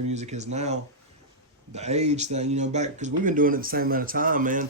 way music is now, the age thing, you know, back, because we've been doing it the same amount of time, man.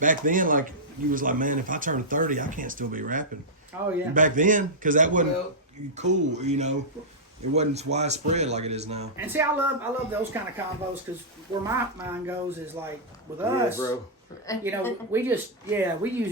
Back then, like, you was like, man, if I turn 30, I can't still be rapping. Oh, yeah. Back then, because that wasn't cool, you know. It wasn't widespread like it is now. And see, I love those kind of combos, because where my mind goes is like with us, bro. You know, we used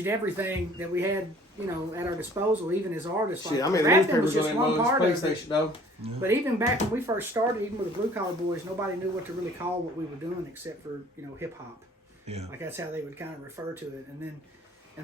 everything that we had, you know, at our disposal, even as artists. Shit, like, I mean, the rapping was newspapers just on one that part of it. PlayStation, though. Yeah. But even back when we first started, even with the Blue Collar Boys, nobody knew what to really call what we were doing except for, you know, hip hop. Yeah. Like that's how they would kind of refer to it. And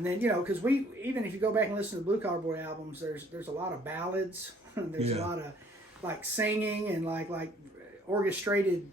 then you know, because we, even if you go back and listen to the Blue Collar Boy albums, there's a lot of ballads. There's a lot of like singing and like orchestrated,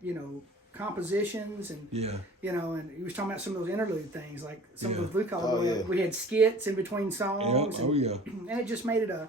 you know, compositions and you know, and he was talking about some of those interlude things, like some of those Blue Collar Boy. We had skits in between songs. And it just made it a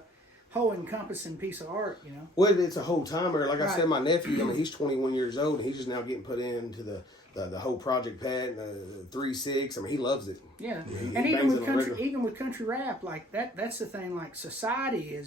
whole encompassing piece of art, you know. Well, it's a whole timer. Like I said, my nephew, I mean, he's 21 years old, and he's just now getting put into the whole Project Pat, the 3-6. I mean, he loves it. Yeah, he and bangs even with country rap, like that's the thing. Like society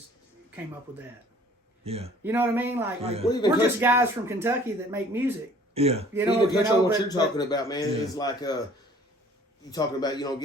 came up with that. Yeah. You know what I mean? Like Well, we're just guys from Kentucky that make music. Yeah. You know, even what you're talking about, man, is like you talking about, you know,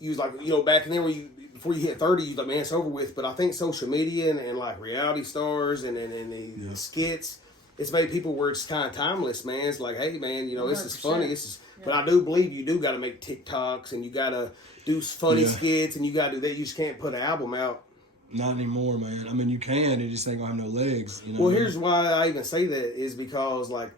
you was like, you know, back then before you hit 30, you was like, man, it's over with. But I think social media and like reality stars and the skits, it's made people where it's kind of timeless, man. It's like, hey, man, you know, this is funny. But I do believe you do got to make TikToks and you got to do funny skits and you got to do that. You just can't put an album out. Not anymore, man. I mean, you can. It just ain't gonna have no legs. You know. Well, here's why I even say that is because like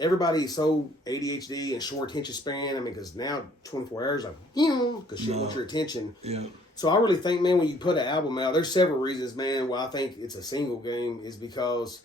everybody is so ADHD and short attention span. I mean, because now 24 hours, like because shit wants your attention. Yeah. So I really think, man, when you put an album out, there's several reasons, man, why I think it's a single game is because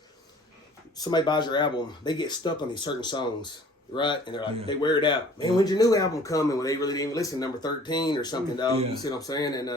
somebody buys your album, they get stuck on these certain songs. Right? And they're like, they wear it out. Man, when's your new album coming? When they really didn't even listen to number 13 or something, dog. You see what I'm saying? And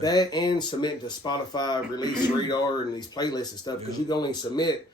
that and submitting to Spotify, release radar, and these playlists and stuff, because you can only submit,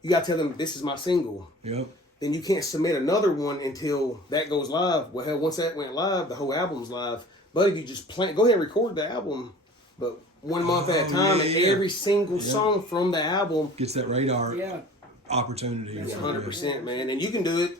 you got to tell them, this is my single. Yep. Then you can't submit another one until that goes live. Well, hell, once that went live, the whole album's live. But if you just go ahead and record the album, but 1 month at a time, and every single song from the album gets that radar. Opportunity. 100%, man. And you can do it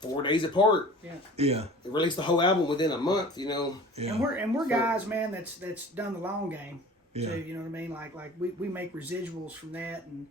4 days apart. Yeah. Release the whole album within a month, you know. Yeah. And we're guys, man, that's done the long game. Yeah. So, you know what I mean? Like we make residuals from that and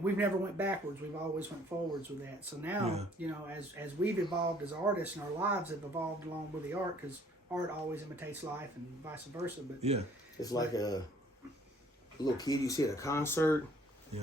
we've never went backwards. We've always went forwards with that. So now, you know, as we've evolved as artists and our lives have evolved along with the art, because art always imitates life and vice versa. But it's like a little kid you see at a concert. Yeah.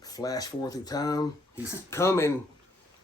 Flash forward through time. He's coming,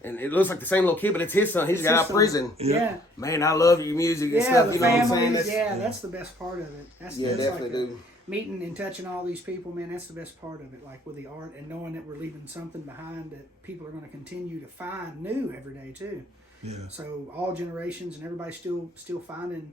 and it looks like the same little kid, but it's his son. He's got out of prison. Yeah. Man, I love your music and stuff. You know what I'm saying? That's the best part of it. That's definitely, like dude. Meeting and touching all these people, man, that's the best part of it. Like with the art and knowing that we're leaving something behind that people are going to continue to find new every day too. Yeah. So all generations and everybody's still finding,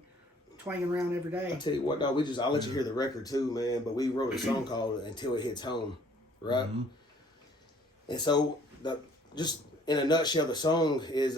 twanging around every day. I tell you what, dog. I'll let you hear the record too, man. But we wrote a song called "Until It Hits Home," right? Mm-hmm. And so, just in a nutshell, the song is,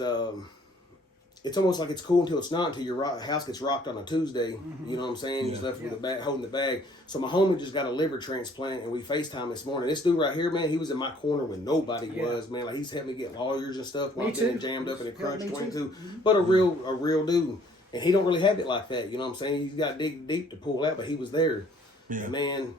it's almost like it's cool until it's not, until your house gets rocked on a Tuesday. Mm-hmm. You know what I'm saying? You're left with the bag, holding the bag. So my homie just got a liver transplant, and we FaceTime this morning. This dude right here, man, he was in my corner when nobody was, man. Like, he's helped me get lawyers and stuff while I've been jammed up in a crunch 22. Mm-hmm. But a real dude. And he don't really have it like that. You know what I'm saying? He's got to dig deep to pull out, but he was there. Yeah. And, man,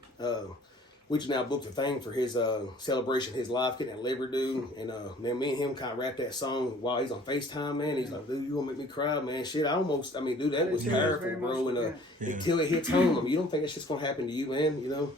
we just now booked a thing for his celebration, his life, getting that liver, dude. And man, me and him kind of rapped that song while he's on FaceTime, man. He's like, dude, you gonna make me cry, man. Shit, dude, that was powerful, bro. And until it hits home, I mean, you don't think that's just gonna happen to you, man, you know?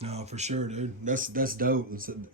No, for sure, dude. That's dope.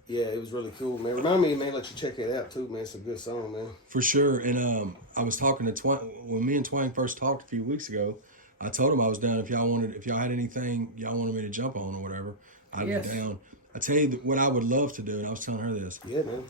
Yeah, it was really cool, man. Remind me, man, let you check it out too, man. It's a good song, man. For sure. And I was talking to Twang when me and Twang first talked a few weeks ago. I told him I was down if y'all had anything y'all wanted me to jump on or whatever. I'd be down. I tell you what I would love to do, and I was telling her this. Yeah, man.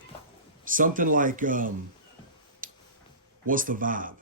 Something like, what's the vibe?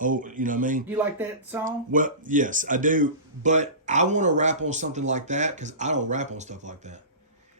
Oh, you know what I mean? You like that song? Well, yes, I do. But I want to rap on something like that because I don't rap on stuff like that.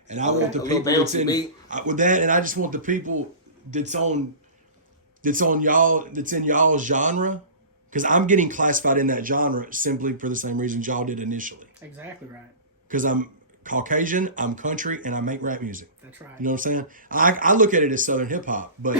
And I want the people that's in with that, and I just want the people that's in y'all's genre, because I'm getting classified in that genre simply for the same reasons y'all did initially. Exactly right. Because Caucasian, I'm country, and I make rap music. That's right. You know what I'm saying? I look at it as Southern hip hop, but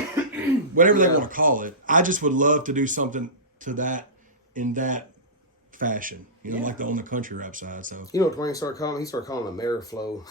whatever they want to call it, I just would love to do something to that in that fashion. You know, like on the country rap side. So you know what Twang started calling? He started calling it Ameriflow.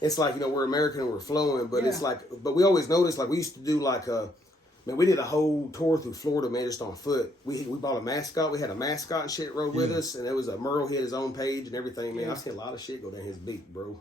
It's like, you know, we're American and we're flowing, but it's like, but we always noticed, like, we used to do like man, we did a whole tour through Florida, man, just on foot. We bought a mascot. We had a mascot and shit rode with us, and it was a Merle. He had his own page and everything, man. I've seen a lot of shit go down his beak, bro.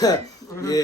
Yeah,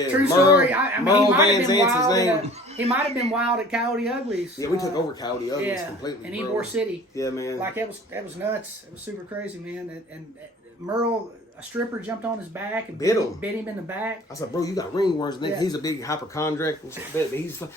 true Merle, story. I mean, Merle he might Van have been Zant's wild. his name. He might have been wild at Coyote Uglies. Yeah, we took over Coyote Uglies completely, in bro. Ybor City. Yeah, man. Like that was nuts. It was super crazy, man. And Merle, a stripper jumped on his back and bit him in the back. I said, bro, you got ringworms, nigga. He's a big hypochondriac. But he said,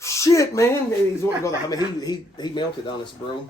shit, man. And he's one brother. I mean, he melted on us, bro.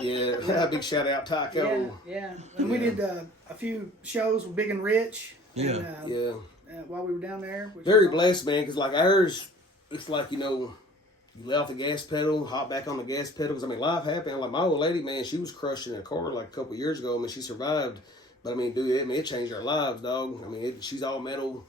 Yeah, big shout out, Taco. Yeah. And we did a few shows with Big and Rich. Yeah. And, while we were down there. Very blessed, man, because like ours, it's like, you know, you lay off the gas pedal, hop back on the gas pedal. Because, I mean, life happened. Like, my old lady, man, she was crushed in a car like a couple of years ago. I mean, she survived. But, I mean, dude, it changed our lives, dog. I mean, she's all metal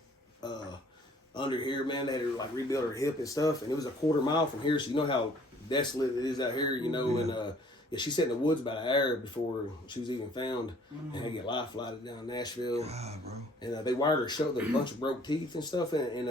under here, man. They had to, like, rebuild her hip and stuff. And it was a quarter mile from here. So, you know how desolate it is out here, you know. And, she sat in the woods about an hour before she was even found. And had to get life flighted down to Nashville. God, bro. And they wired her shut with a bunch of broke teeth and stuff. And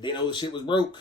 they know the shit was broke.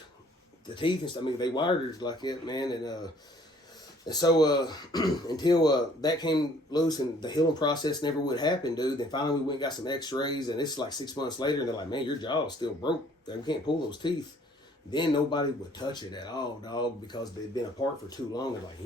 The teeth and stuff. I mean, they wired her like that, man. And so until that came loose and the healing process never would happen, dude. Then finally we went and got some X-rays, and it's like 6 months later, and they're like, "Man, your jaw's still broke. We can't pull those teeth." Then nobody would touch it at all, dog, because they'd been apart for too long. They're like,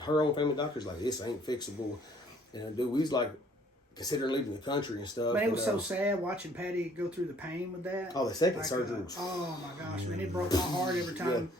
her own family doctor's like, "This ain't fixable." And dude, we was like considering leaving the country and stuff. But it was so sad watching Patty go through the pain with that. Oh, the second surgery. Oh my gosh, man, it broke my heart every time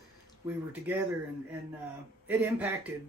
we were together, and it impacted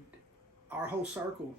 our whole circle,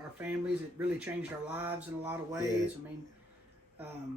our families. It really changed our lives in a lot of ways. I mean,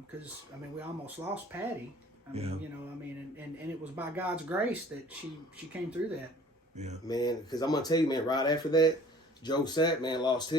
because we almost lost Patty. I mean, you know, I mean, and it was by God's grace that she came through that. Yeah, man. Because I'm gonna tell you, man. Right after that, Joe Sapp, man, lost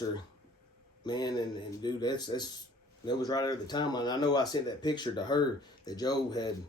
her, man, and dude, that was right at the timeline. I know I sent that picture to her that Joe had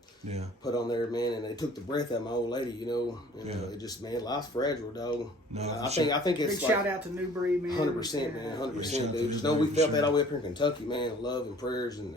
put on there, man, and it took the breath out of my old lady, you know. And it just, man, life's fragile, dog. No, I think it's big shout out to New Breed, man. 100%, man, 100%, dude. Just know we felt that all the way up here in Kentucky, man. Love and prayers and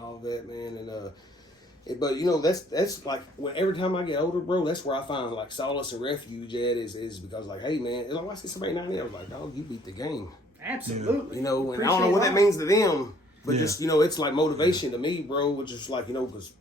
all that, man. And but you know, that's like every time I get older, bro, that's where I find like solace and refuge at is because like, hey, man, it's like I see somebody 90, I was like, dog, you beat the game. Absolutely. You know, and I don't know what that means to them, but just, you know, it's like motivation to me, bro, which is like, you know, because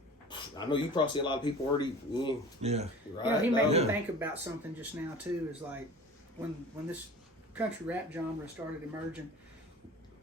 I know you probably see a lot of people already. Right, you know, he made me think about something just now, too, is like when this country rap genre started emerging,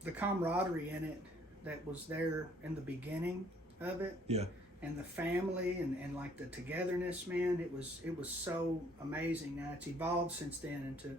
the camaraderie in it that was there in the beginning of it. Yeah. And the family and like the togetherness, man, it was so amazing. Now it's evolved since then into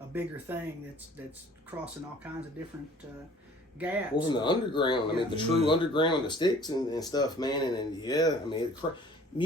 a bigger thing that's crossing all kinds of different gaps. Well, from the underground, I mean, the true underground, the sticks and stuff, man, and I mean,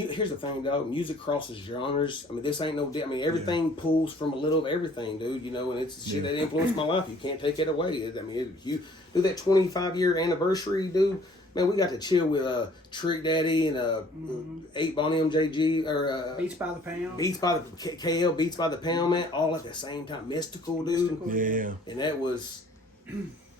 here's the thing, dog. Music crosses genres. I mean, this ain't no. I mean, everything pulls from a little of everything, dude. You know, and it's shit that influenced my life. You can't take it away. I mean, you do that 25-year anniversary, dude. Man, we got to chill with Trick Daddy and 8 Ball MJG or Beats by the Pound. Beats by the KL, Beats by the Pound, man. All at the same time. Mystical, dude. Yeah. And that was.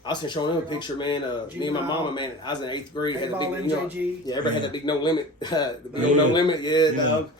I was showing them a picture, man. Me and my mama, man. I was in 8th grade. Had a big, you know, everybody had that big No Limit. The big old No Limit, dog.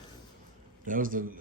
That was the.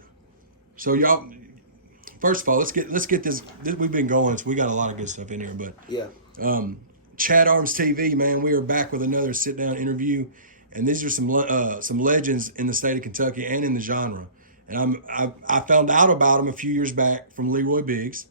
So y'all, first of all, let's get this. We've been going, so we got a lot of good stuff in here. But ChadArmesTV, man, we are back with another sit-down interview, and these are some legends in the state of Kentucky and in the genre. And I found out about them a few years back from Leroy Biggs.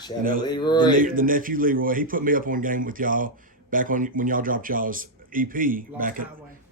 Shout out Leroy, the nephew Leroy. He put me up on game with y'all back on when y'all dropped y'all's EP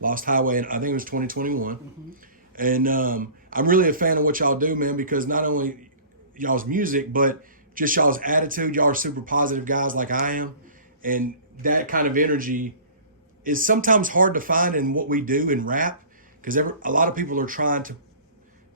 Lost Highway, and I think it was 2021. And I'm really a fan of what y'all do, man, because not only y'all's music, but just y'all's attitude. Y'all are super positive guys like I am, and that kind of energy is sometimes hard to find in what we do in rap, because a lot of people are trying to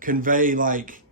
convey like,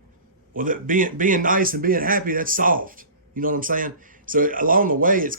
well, that being nice and being happy, that's soft. You know what I'm saying? So along the way, it's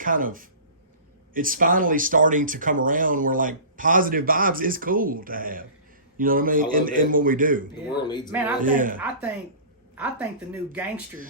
it's finally starting to come around where like positive vibes is cool to have. You know what I mean? And what we do. The world needs Man, it. I think the new gangster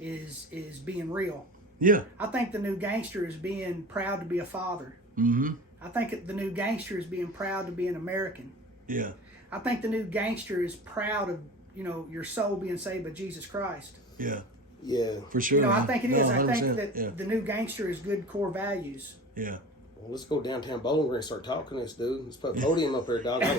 is being real. Yeah. I think the new gangster is being proud to be a father. Mm-hmm. I think the new gangster is being proud to be an American. Yeah. I think the new gangster is proud of, your soul being saved by Jesus Christ. Yeah. Yeah. For sure. I think it is. I 100%. think that the new gangster is good core values. Yeah. Well, let's go downtown Bowling Green and start talking to this dude. Let's put a podium up there, dog. I love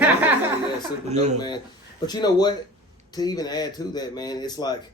that. Yeah, super dope, man. But you know what? To even add to that, man, it's like,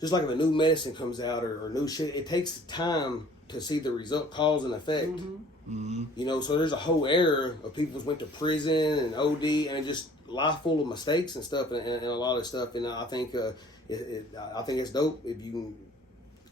just like if a new medicine comes out or new shit, it takes time to see the result, cause and effect. Mm-hmm. So there's a whole era of people who went to prison and OD and just life full of mistakes and stuff and a lot of stuff. And I think I think it's dope if you,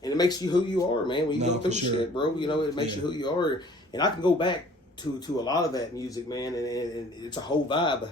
and it makes you who you are, man. When you go through shit, bro, it makes you who you are. And I can go back to a lot of that music, man, and it's a whole vibe.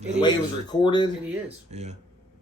The way it was recorded. It is. Yeah.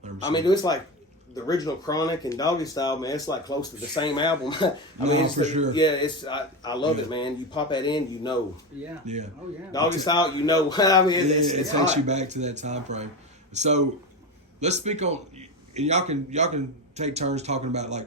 100%. I mean, it's like the original Chronic and Doggy Style, man. It's like close to the same album. It's for sure. Yeah, I love it, man. You pop that in, Yeah. Yeah. Oh yeah. Doggy Style, I mean, it takes you back to that time frame. So let's speak on. And y'all can take turns talking about, like,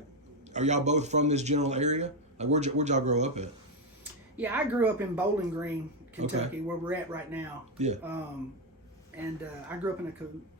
are y'all both from this general area? Like, where'd y'all grow up at? Yeah, I grew up in Bowling Green, Kentucky, where we're at right now. Yeah. And I grew up in a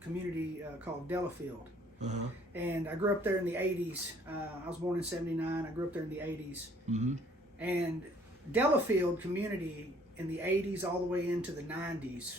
community called Delafield. Uh-huh. And I grew up there in the 80s. I was born in 79. I grew up there in the 80s. Mm-hmm. And Delafield community in the 80s all the way into the 90s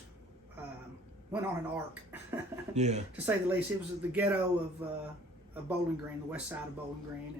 went on an arc, Yeah. to say the least. It was the ghetto of Bowling Green, the west side of Bowling Green.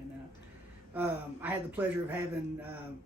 And I had the pleasure of having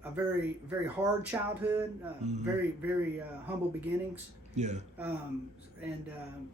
a very, very hard childhood, very, very humble beginnings. Yeah.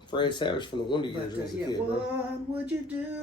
Fred Savage from the Wonder Years as a kid, bro. What would you do?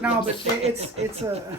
No, but it's a.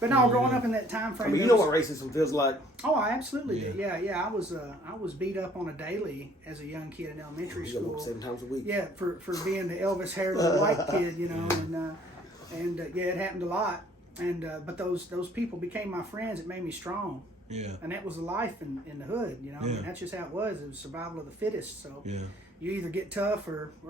But no, growing up in that time frame. I mean, you know what racism feels like. Oh, I absolutely did. Yeah. I was beat up on a daily as a young kid in elementary school. 7 times a week. Yeah, for being the Elvis hair little white kid, and it happened a lot. And but those people became my friends. It made me strong. Yeah. And that was the life in the hood, Yeah. And that's just how it was. It was survival of the fittest. So Yeah. you either get tough or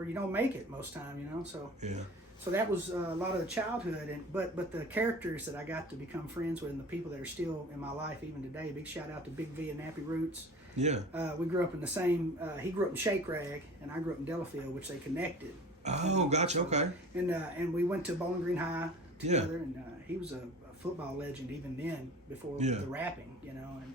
you don't make it most time, So Yeah. so that was a lot of the childhood, but the characters that I got to become friends with and the people that are still in my life even today. Big shout out to Big V and Nappy Roots. Yeah. We grew up in the same. He grew up in Shake Rag, and I grew up in Delafield, which they connected. Oh, gotcha. Okay. And we went to Bowling Green High together, Yeah. and he was a football legend even then before Yeah. the rapping, And,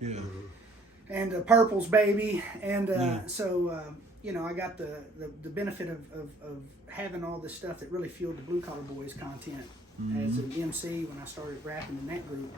Yeah. and Purple's baby, and Yeah. so I got the benefit of having all this stuff that really fueled the Blue Collar Boys content as an MC when I started rapping in that group,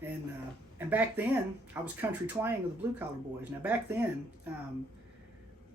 and back then I was Country Twang of the Blue Collar Boys. Now back then,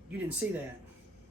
you didn't see that.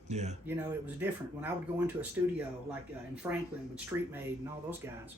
Yeah. It was different. When I would go into a studio like in Franklin with Street Made and all those guys,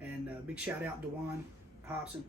and big shout out DeJuan Hobson.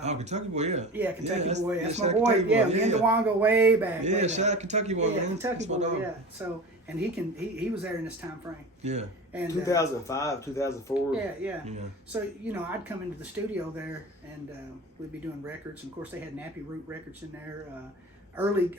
Kentucky boy, yeah. Yeah, Kentucky boy. That's my shout out boy. Kentucky Yeah, boy, me and DeJuan go way back. Yeah, way back. shout out Kentucky boy, Yeah, man. Kentucky That's my boy. dog. Yeah. So, and he was there in this time frame. Yeah. And 2005, 2004. Yeah. Yeah. So I'd come into the studio there, and we'd be doing records. And of course, they had Nappy Root records in there. Early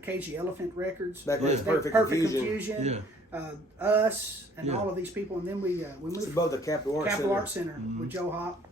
Cagey Elephant records. Back when it was Perfect Confusion. Yeah. Us and Yeah. all of these people, and then we moved It's above the Capital Arts Center. with Joe Hop.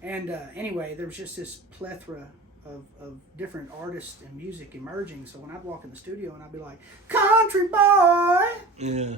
And anyway, there was just this plethora of different artists and music emerging. So when I'd walk in the studio and I'd be like, "Country boy, Yeah.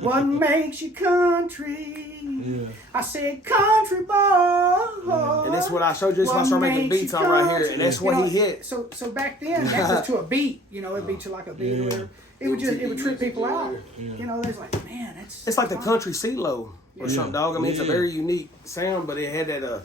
what makes you country?" Yeah. I said, "Country boy." And that's what I showed you. That's why I started making beats on right here. And that's what he hit. So back then, that was to a beat. It'd be to like a beat or whatever. It would trip people out. Yeah. They was like, "Man, that's." It's like the country CeeLo or something, dog. I mean, it's a Yeah. very unique sound, but it had that,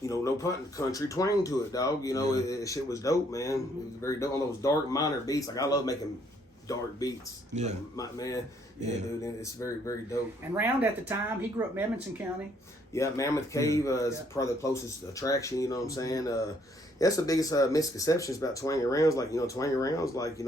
no pun, country twang to it, dog. It shit was dope, man. It was very dope on those dark minor beats. Like, I love making dark beats. Yeah. Like, man. Yeah, dude, and it's very, very dope. And Round at the time, he grew up in Edmonson County. Yeah, Mammoth Cave is probably the closest attraction, you know what I'm saying? That's the biggest misconceptions about twanging rounds. Like, twanging rounds, like,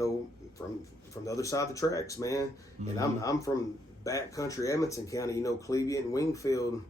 from the other side of the tracks, man. And I'm from backcountry Edmonton County, Cleveland and Wingfield.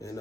And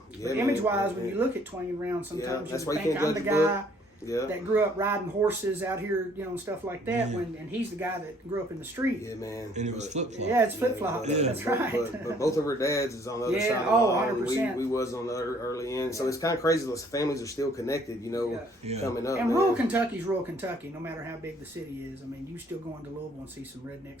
but image-wise, when you look at Twang and Round, sometimes you think I'm the guy that grew up riding horses out here, you know, and stuff like that. And he's the guy that grew up in the street. Yeah, man. And it was flip flop. Yeah, it's flip flop. That's right. But both of our dads is on the other side of the line. 100%. We was on the early end, so it's kind of crazy. Those families are still connected, you know, coming up. And rural Kentucky's rural Kentucky, no matter how big the city is. I mean, you still go into Louisville and see some redneck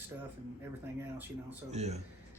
stuff and everything else, you know. So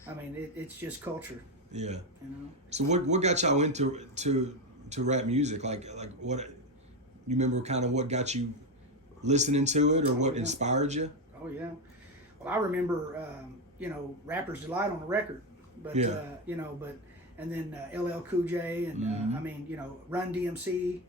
I mean, it's just culture. Yeah. You know. So what got y'all into to rap music? Like what? You remember kind of what got you listening to it, or what inspired you? Oh yeah. Well, I remember, you know, Rapper's Delight on the record, but you know, and then LL Cool J, and I mean, you know, Run DMC,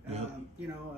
you know,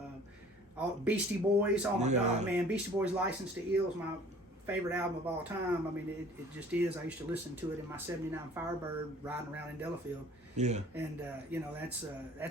all Beastie Boys. Oh my God, man, Beastie Boys' License to Ill is my favorite album of all time. I mean, it just is. I used to listen to it in my '79 Firebird riding around in Delafield. Yeah. And you know, that's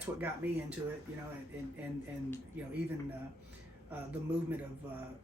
what got me into it. You know, and you know, even the movement of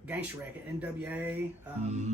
gangster rap, NWA.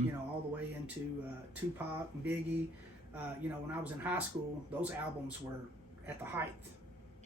You know, all the way into Tupac and Biggie. You know, when I was in high school, those albums were at the height.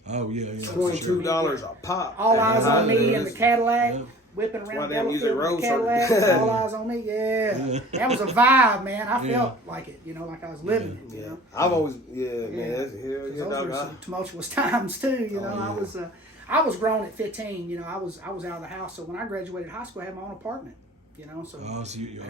Oh yeah, $22 a pop. All Eyes on Me in the Cadillac. Whipping around Delafield with Cadillac, All Eyes on Me, that was a vibe, man. I felt like it, you know, like I was living it. You know? I've always, man. Those were some tumultuous times too, you know. I was grown at 15, you know. I was out of the house, so when I graduated high school, I had my own apartment, you know. So,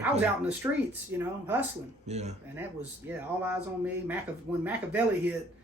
I was out in the streets, you know, hustling. Yeah. And that was All Eyes on Me. When Machiavelli hit,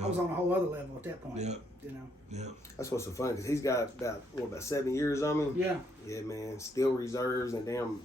I was on a whole other level at that point. Yeah. You know. Yeah. That's what's so funny, because he's got about 7 years on me. Yeah. Yeah, man. Still reserves and damn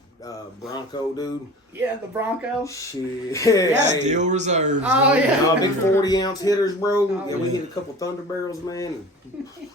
Bronco, dude. Yeah, the Bronco. Shit. Yeah. Still reserves. Oh, dude. yeah. Big 40-ounce hitters, bro. We hit a couple Thunder Barrels, man.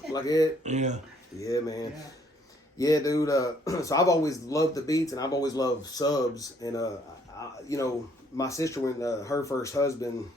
Like that. Yeah. Yeah, man. Yeah, dude. So I've always loved the beats, and I've always loved subs. And, you know, my sister, when her first husband...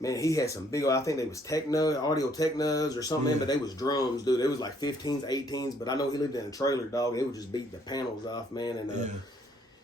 man, he had some big, I think they was Audio Technos or something, man, but they was drums, dude. It was like 15s, 18s, but I know he lived in a trailer, dog. It would just beat the panels off, man.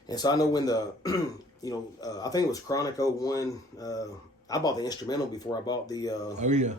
And so I know when you know, I think it was Chronic 01, I bought the instrumental before I bought the...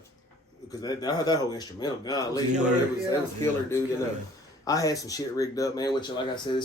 because that whole instrumental, golly, it was killer, dude. And I had some shit rigged up, man, which, like I said,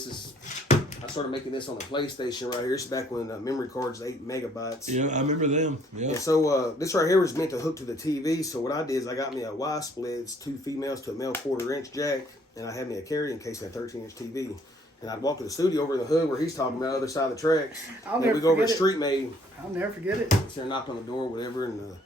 I started making this on the PlayStation right here. It's back when memory cards 8 megabytes. Yeah, I remember them. Yeah. And so this right here was meant to hook to the TV. So what I did is I got me a Y splits, 2 females to a male 1/4-inch jack, and I had me a carrying case and a 13-inch TV. And I'd walk to the studio over in the hood where he's talking about the other side of the tracks. And we go over to Street Made. I'll never forget it. So I knocked on the door, whatever, and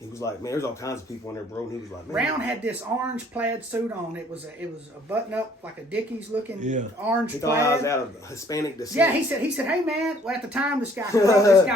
he was like, man, there's all kinds of people in there, bro. And he was like, man. Brown had this orange plaid suit on. It was a button up, like a Dickies looking orange he plaid. Thought I was out of Hispanic descent. Yeah, he said, hey man. Well, at the time, this guy Crow, this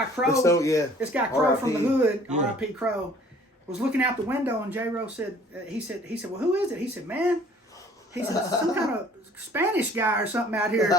guy Crow from the hood, R.I.P. Crow, was looking out the window, and J. Rose said, he said, well, who is it? He said, man, he said, some kind of Spanish guy or something out here.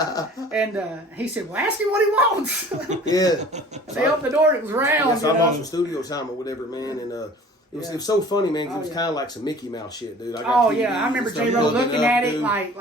And he said, well, ask him what he wants. Yeah. They opened the door and it was round. Yeah, so I bought some studio time or whatever, man, and it was so funny, man, because it was kind of like some Mickey Mouse shit, dude. I remember J-Ro looking at it like.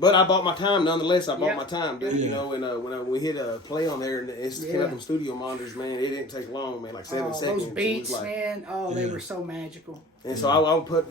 But I bought my time, nonetheless. I bought my time, dude. You know, and when we hit a play on there, and it's came up from studio monitors, man, it didn't take long, man, like 7 seconds. Those beats, man, they were so magical. And so I would put,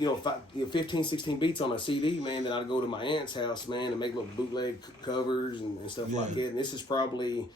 15, 16 beats on a CD, man. Then I'd go to my aunt's house, man, and make little bootleg covers and stuff like that. And this is probably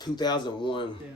2001. Yeah.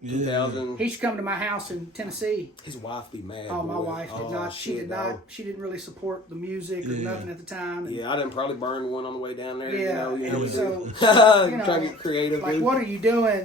2000. He should come to my house in Tennessee. His wife be mad. Oh, my wife did not. She did not. She didn't really support the music or nothing at the time. And I didn't probably burn one on the way down there. Yeah, so try to get creative. Like, dude. What are you doing?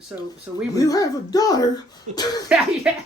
So we. You have a daughter. yeah,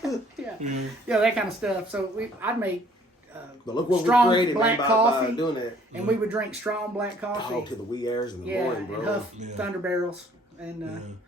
that kind of stuff. So I'd make. But look what strong we created, black man, coffee, by doing that. And we would drink strong black coffee. Oh, to the wee hours in the morning, bro. And huff Thunder Barrels and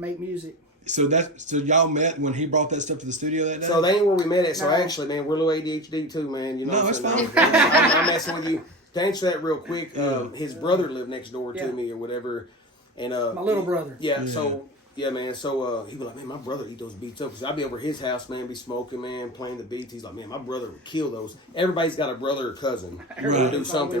make music. So y'all met when he brought that stuff to the studio that day? So that ain't where we met at. So actually, man, we're a little ADHD too, man. You know, no, it's fine. I'm messing with you. To answer that real quick, his brother lived next door to me or whatever, and my little brother. Yeah. So. Yeah, man. So he was like, man, my brother eat those beats up. Cause I'd be over his house, man, be smoking, man, playing the beats. He's like, man, my brother would kill those. Everybody's got a brother or cousin who would do something,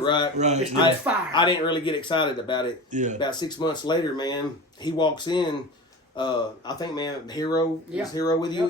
right? Fire. I didn't really get excited about it. Yeah. About 6 months later, man, he walks in I think, man, Hero Yeah. was Hero with you.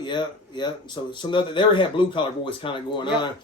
Yeah. So some other, they already had Blue Collar Boys kind of going on.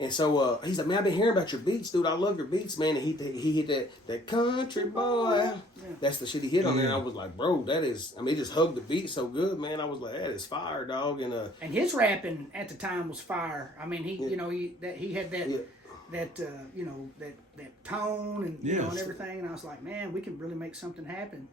And so he's like, man, I've been hearing about your beats, dude. I love your beats, man. And he hit that country boy. Yeah. That's the shit he hit on there. And I was like, bro, that is, I mean, he just hugged the beat so good, man. I was like, that is fire, dog. And his rapping at the time was fire. I mean, he had that that tone and and everything. And I was like, man, we can really make something happen.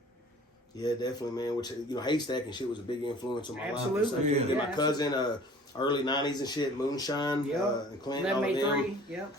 Yeah, definitely, man. Which, Haystack and shit was a big influence on my life. Absolutely. And my cousin, early 90s and shit, Moonshine, and Clint, all of them. Yep.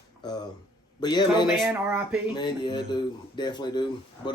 But yeah, man. R.I.P. Man, dude. Definitely do. But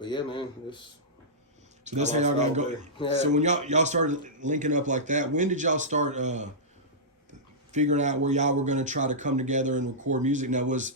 yeah, man. So that's how y'all got to go. Yeah. So when y'all started linking up like that, when did y'all start figuring out where y'all were going to try to come together and record music? Now, was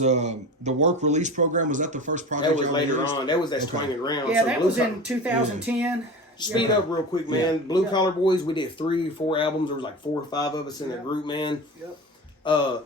the work release program, was that the first project? That was later on. That was Twang and Ground. Yeah, so that was in 2010. Yeah. Speed up real quick, man. Yeah. Blue Collar Boys, we did 3 or 4 albums. There was like 4 or 5 of us in the group, man. Yep.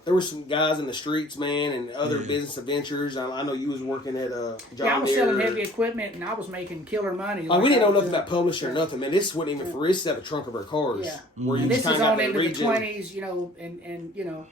There were some guys in the streets, man, and other business adventures. I know you was working at John I was selling heavy equipment, and I was making killer money. Like we didn't know nothing about publishing or nothing, man. This wasn't even for us. This is at the trunk of our cars. Yeah. Where and this is on into the 20s,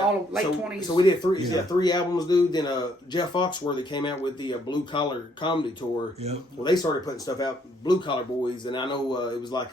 all late 20s. So we did 3 albums, dude. Then Jeff Foxworthy came out with the Blue Collar Comedy Tour. Yeah. Well, they started putting stuff out, Blue Collar Boys, and I know it was like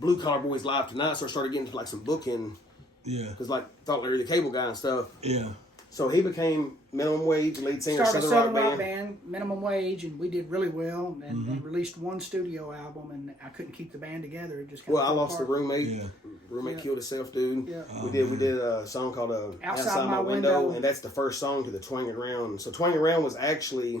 Blue Collar Boys Live Tonight, so I started getting like some booking. Yeah. Because Thought Larry the Cable Guy and stuff. Yeah. So he became Minimum Wage, lead singer, Started a Southern Rock band, Minimum Wage, and we did really well, and released 1 studio album, and I couldn't keep the band together. It just I lost a roommate. Yeah. Roommate killed himself, dude. Yeah. We did a song called Outside My Window, and that's the first song to the Twang and Round. So Twang and Round was actually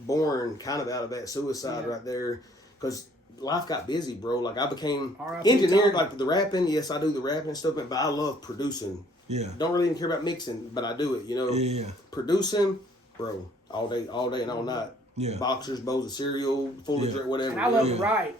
born kind of out of that suicide right there, because life got busy, bro. Like I became engineering, like the rapping. Yes, I do the rapping and stuff, but I love producing. Yeah. Don't really even care about mixing, but I do it, Yeah. Producing, bro, all day and all night. Yeah. Boxers, bowls of cereal, full of drink, whatever. And I love to write,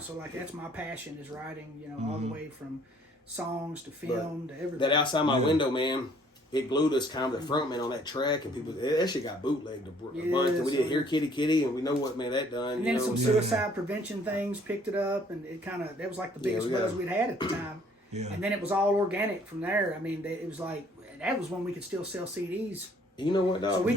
so like that's my passion is writing, all the way from songs to film to everything. That Outside My Window, man, it glued us kind of the front man on that track, and people, that shit got bootlegged a bunch. And we did Here Kitty Kitty, and we know what, man, that done. And then some suicide prevention things picked it up, and it kind of, that was like the biggest buzz we'd had at the time. Yeah. And then it was all organic from there. I mean, it was like, that was when we could still sell CDs. You know what, dog? So we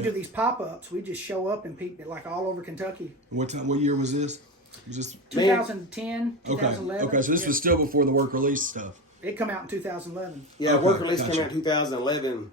do these pop-ups. We just show up and people, like all over Kentucky. What year was this? Was this 2010, 2011. Okay, so this was still before the work release stuff. It come out in 2011. Yeah, work release came out in 2011.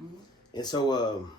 And so,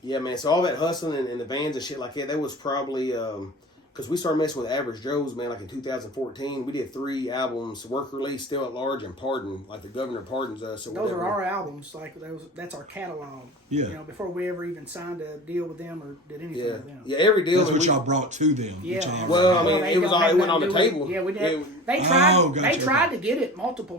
yeah, man, so all that hustling and the bands and shit like that was probably, because we started messing with Average Joe's, man, like in 2014. We did 3 albums, Work Release, Still at Large, and Pardon, like the governor pardons us or Those whatever. are our albums. Like that's our catalog. Yeah. Before we ever even signed a deal with them or did anything with them. Yeah, every deal. That's what y'all brought to them. Yeah. Well, I mean, it went on the table. Yeah, we did. They tried. They tried to get it multiple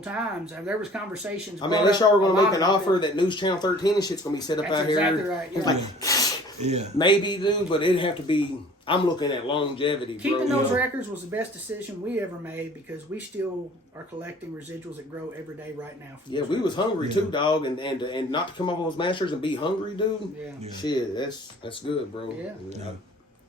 times. There was conversations. I mean, unless y'all were going to make an offer that News Channel 13 and shit's going to be set up out here. That's exactly right. Yeah. Maybe, dude, but it'd have to be. I'm looking at longevity, bro. Keeping those records was the best decision we ever made because we still are collecting residuals that grow every day right now. Yeah, we was hungry too, dog, and not to come up on those masters and be hungry, dude. Yeah. Shit, that's good, bro. Yeah.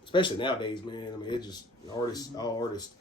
Especially nowadays, man. I mean, it just all artists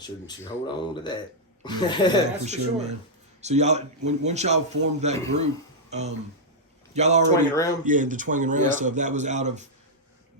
should hold on to that. That's for sure. Man. So y'all, once y'all formed that group, y'all already Twang and Round? Yeah, the Twang and Round stuff. That was out of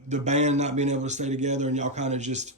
the band not being able to stay together, and y'all kind of just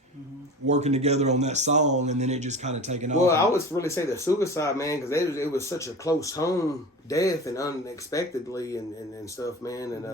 working together on that song, and then it just kind of taking off. Well, I would really say the suicide, man, because it was such a close home death and unexpectedly and stuff, man, and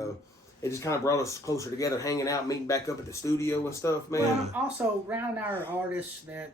it just kind of brought us closer together, hanging out, meeting back up at the studio and stuff, man. Well, also rounding our artists that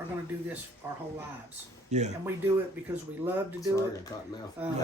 are going to do this our whole lives. Yeah. And we do it because we love to do Sorry, it. I got cotton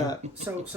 mouth.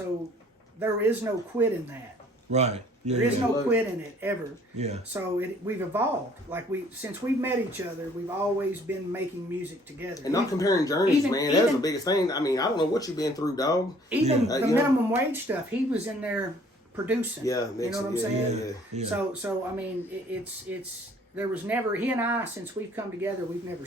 So there is no quit in that. Right. Yeah, there is no quit in it ever. Yeah. So we've evolved. Like since we've met each other, we've always been making music together. And not comparing journeys, man. That was the biggest thing. I mean, I don't know what you've been through, dog. Even the minimum wage stuff, he was in there producing. Yeah, you know what I'm saying? Yeah. So I mean, it's there was never, he and I, since we've come together, we've never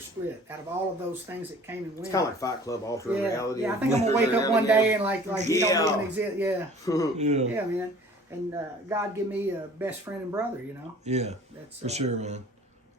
split. Out of all of those things that came and went. It's kind of like Fight Club, alternate reality. Yeah, I think I'm going to wake up one day and like he don't even exist. Yeah. Yeah, man. And God give me a best friend and brother, Yeah, that's for sure, man.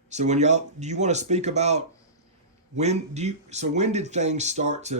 So when y'all, do you want to speak about when did things start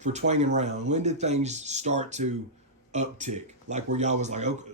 for Twang and Round? When did things start to uptick? Like where y'all was like, okay,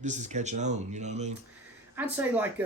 this is catching on. You know what I mean? I'd say like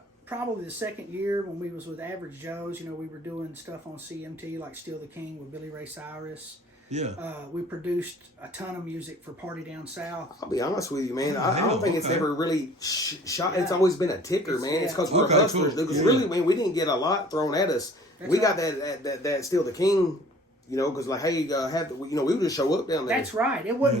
probably the second year when we was with Average Joe's. You know, we were doing stuff on CMT like Still the King with Billy Ray Cyrus. Yeah. We produced a ton of music for Party Down South. I'll be honest with you, man. I don't think it's ever really shot. It's always been a ticker, man. It's because we're hustlers. Cool. Because really, man, we didn't get a lot thrown at us. We got that Still the King. You know, because like, hey, we would just show up down there. That's right. It wasn't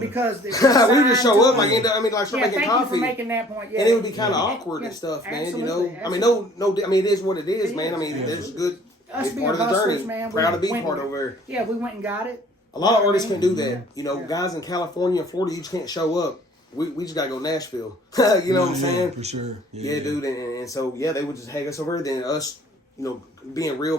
because we would just show up, like, like, start making thank coffee. You for making that point. Yeah, and it would be kind of awkward and stuff, man. Absolutely, you know, absolutely. I mean, it is what it is, man. I mean, it's good. Us it's being part of the hustlers, journey. man. Proud to be part over there. Yeah, we went and got it. A lot of artists can do that. You know, guys in California and Florida, you just can't show up. We just gotta go Nashville. You know what I'm saying? For sure. Yeah, dude. And so they would just hang us over. Then us, you know, being real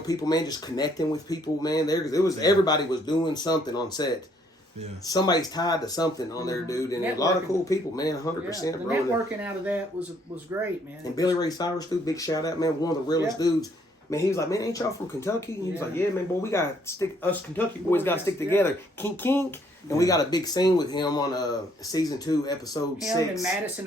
people, man, just connecting with people, man. There, because everybody was doing something on set. Yeah. Somebody's tied to something on there, dude, and a lot of cool people, man. 100%. The networking out of that was great, man. And Billy Ray Cyrus, dude, big shout out, man. One of the realest dudes. Man, he was like, man, ain't y'all from Kentucky? And he was like, yeah, man, boy, we got to stick, us Kentucky boys got to stick together. Kink, kink. And we got a big scene with him on season 2, episode 6. Him and Madison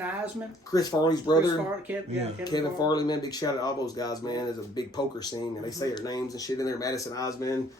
Eisman. Chris Farley's brother. Kevin Farley, man, big shout out to all those guys, man. There's a big poker scene, and they say their names and shit in there. Madison Eisman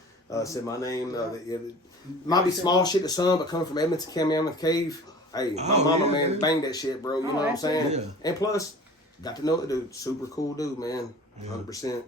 said my name. Might be small shit to some, but coming from Edmonton, Kamehameha Cave, hey, my mama, man, bang that shit, bro. You know what I'm saying? Yeah. And plus, got to know the dude. Super cool dude, man. 100%.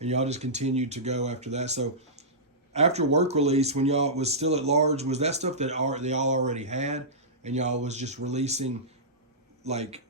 And y'all just continued to go after that. So after Work Release, when y'all was still at large, was that stuff that they all already had, and y'all was just releasing, like,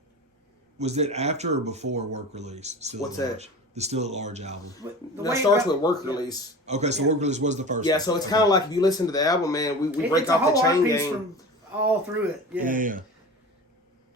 was it after or before Work Release? What's that? The Still at Large album. That starts with Work Release. Okay, so Work Release was the first. Yeah, so it's kind of like if you listen to the album, man, we break off the chain gang. From all through it.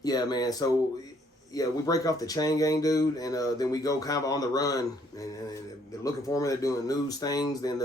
Yeah, man. So we break off the chain gang, dude, and then we go kind of on the run, and they're looking for me. They're doing news things. Then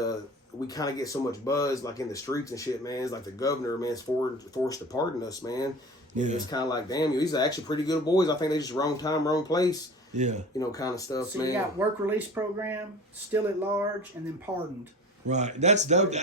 we kind of get so much buzz, like in the streets and shit, man. It's like the governor, man, is forced to pardon us, man. Yeah. It's kind of like, damn, these are actually pretty good boys. I think they just wrong time, wrong place. Yeah. You know, kind of stuff, so man. So you got Work Release Program, Still at Large, and then Pardoned. Right. That's dope.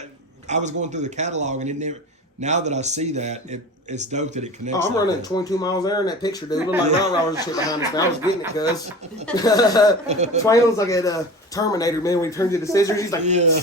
I was going through the catalog, and it never. Now that I see that, it's dope that it connects. Oh, I'm running 22 miles an hour in that picture, dude. Look like rollers and shit behind us, man. I was getting it, cuz. Twang was like a Terminator, man, when he turned into scissors. He's like, yeah.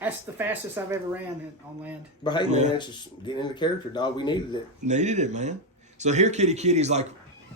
That's the fastest I've ever ran on land. But hey, man, that's just getting into character, dog. We needed it. Needed it, man. So Here Kitty Kitty's like,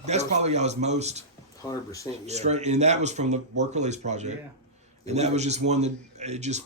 that's probably y'all's most 100%, yeah. Straight, and that was from the Work Release project. Yeah. And that was just one that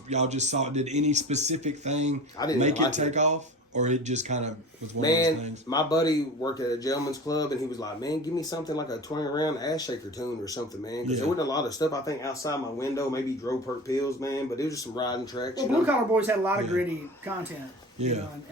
y'all just saw. Did any specific thing make it take off, or it just kind of was one of those things? My buddy worked at a gentleman's club, and he was like, "Man, give me something like a Twang around ass shaker tune or something, man." Because there wasn't a lot of stuff. I think outside my window, maybe drove perk pills, man, but it was just some riding tracks. Well, Blue Collar Boys had a lot of gritty content. Yeah, you know,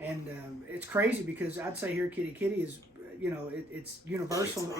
and it's crazy because I'd say Here Kitty Kitty is, you know, it's universal.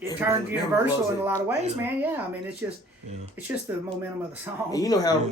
It turned universal in a lot of ways, man. Yeah, I mean, it's just the momentum of the song. And you know how,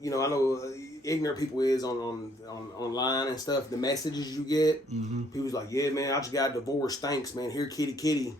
you know, I know ignorant people is on online and stuff. The messages you get, people's like, yeah, man, I just got divorced. Thanks, man. Here, kitty, kitty.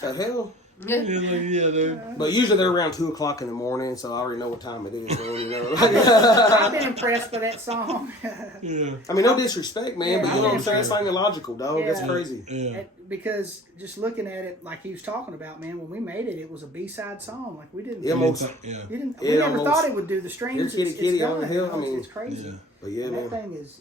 The hell? Yeah, dude. But usually they're around 2:00 in the morning, so I already know what time it is. Man, you know, I've been impressed by that song. I mean, no disrespect, man, but you know what I'm saying? It's not illogical, dog. Yeah. That's crazy. Yeah. Because just looking at it, like he was talking about, man, when we made it, it was a B-side song. Like we didn't. We never thought it would do the streams. Kitty, kitty on the hill. I mean, it's crazy. Yeah. But yeah, man, that thing is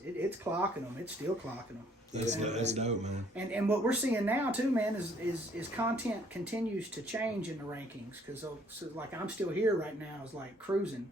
it's clocking them. It's still clocking them. That's dope, man. And what we're seeing now too, man, is content continues to change in the rankings because so like I'm Still Here right now is like cruising,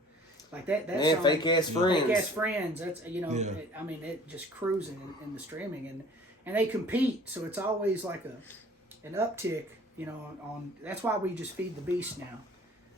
like that. Man, song, fake ass friends. Fake ass friends. That's I mean it just cruising in the streaming and they compete, so it's always like an uptick, you know. On that's why we just feed the beast now.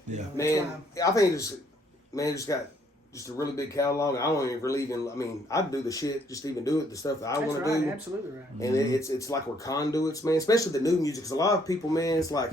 Yeah, you know, man. I think just got. Just a really big catalog. I don't even really I mean, I'd do the shit, just even do it, the stuff that I want to do. Absolutely right. And it's like we're conduits, man, especially the new music. Because a lot of people, man, it's like,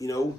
you know,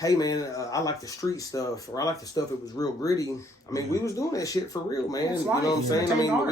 hey, man, I like the street stuff, or I like the stuff that was real gritty. I mean, we was doing that shit for real, man. You know what I'm saying? I mean,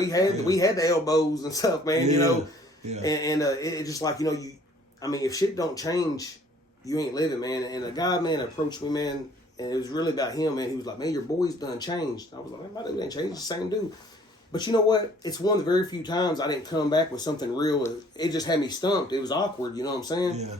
we had the elbows and stuff, man, you know. Yeah. And it just like, you know, I mean, if shit don't change, you ain't living, man. And a guy, man, approached me, man, and it was really about him, man. He was like, man, your boy's done changed. I was like, my dude ain't changed. It's the same dude. But you know what? It's one of the very few times I didn't come back with something real. It just had me stumped. It was awkward, you know what I'm saying? Yeah.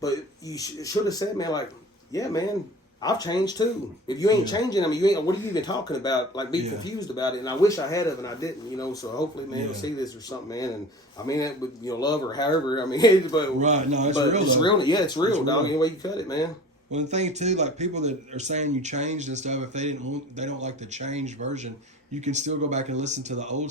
But you should have said, man, like, yeah, man, I've changed too. If you ain't changing, I mean, you ain't. What are you even talking about? Like, be confused about it. And I wish I had and I didn't, you know. So hopefully, man, he'll see this or something, man. And I mean it with love or however. I mean, but right, no, it's but real. It's though. real. Yeah, it's real, It's dog. real. Any way you cut it, man. Well, the thing too, like people that are saying you changed and stuff, if they don't like the changed version, you can still go back and listen to the old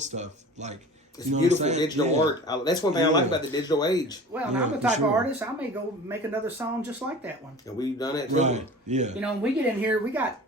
stuff. Like, It's you know beautiful what I'm saying? digital art. That's one thing I like about the digital age. Well, and Yeah, I'm the for type sure. of artist, I may go make another song just like that one. And we've done that too. Right. Yeah. You know, when we get in here, we got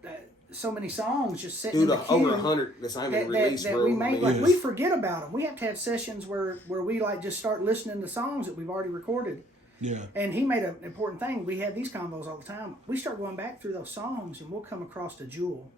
so many songs just sitting Dude, in the queue. over 100 that's not even released, that bro. we make, Man. like we forget about them. We have to have sessions where we like just start listening to songs that we've already recorded. Yeah. And he made an important thing. We have these combos all the time. We start going back through those songs, and we'll come across a jewel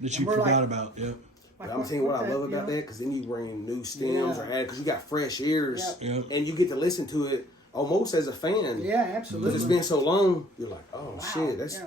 That and you we're forgot like- about. Yeah. Like, I'm telling you what I love you about know? that, because then you bring in new stems or add, because you got fresh ears, Yep. and you get to listen to it almost as a fan. Yeah, Because absolutely. it's been so long, you're like, oh Wow. shit, that's. Yeah.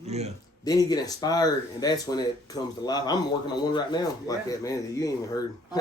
Yeah. Then you get inspired, and that's when it comes to life. I'm working on one right now like Yeah. that, man. That you ain't even heard. Oh,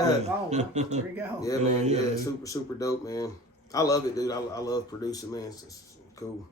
well, there you go. Yeah, man. Yeah, Yeah, man. super dope, man. I love it, dude. I love producing, man. It's cool.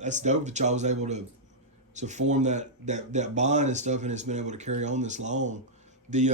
That's dope that y'all was able to form that bond and stuff, and it's been able to carry on this long. The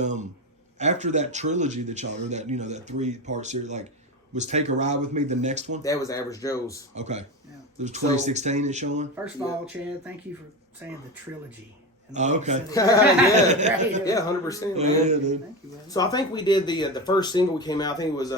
after that trilogy that y'all, or that that 3-part series, like, was Take a Ride With Me the next one? That was Average Joe's. Okay. Yeah. It was 2016 it's showing? First of all, Chad, thank you for saying the trilogy. And Oh, okay. Yeah, Right. yeah, 100%, Yeah, man. dude. Thank you, man. So I think we did the first single we came out. I think it was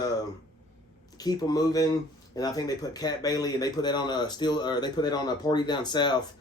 "Keep 'Em Moving," and I think they put Cat Bailey, and they put that on they put that on a Party Down South.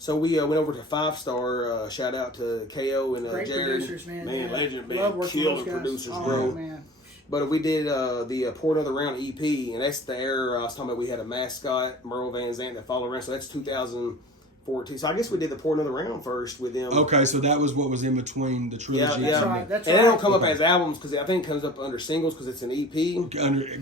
So we went over to 5 Star. Shout out to KO and Great Jared. producers, man. Man, Yeah. legend, Love man, working with killer those guys. producers, Oh, bro. man. But we did the Pour Another Round EP, and that's the era I was talking about. We had a mascot, Merle Van Zant, that followed around. So that's 2014. So I guess we did the Pour Another Round first with them. Okay, so that was what was in between the trilogy. Yeah, That's yeah. right. That's and right. they don't come up Okay. as albums because I think it comes up under singles because it's an EP.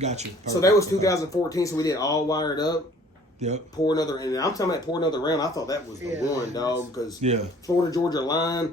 Gotcha. So that was Perfect. 2014. So we did All Wired Up, Yep. Pour Another, and I'm talking about Pour Another Round. I thought that was the Yeah, one, man, dog, because Yeah. Florida Georgia Line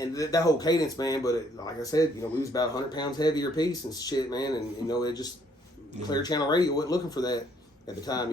and that whole cadence, man. But like I said, we was about 100 pounds heavier piece and shit, man. And it just Clear Channel Radio wasn't looking for that at the time,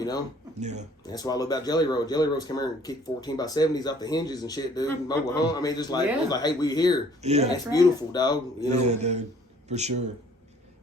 Yeah. And that's what I love about Jelly Roll. Jelly Roll's come here and kick 14x70s off the hinges and shit, dude. And mobile home. I mean, just like Yeah. it's like, hey, we here. Yeah. That's Right. beautiful, dog. Yeah, dude. For sure.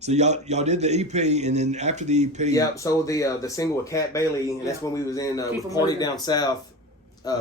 So y'all did the EP, and then after the EP, Yep. So the single with Cat Bailey, and that's when we was in Keep with 'Em Party Moving. Down South.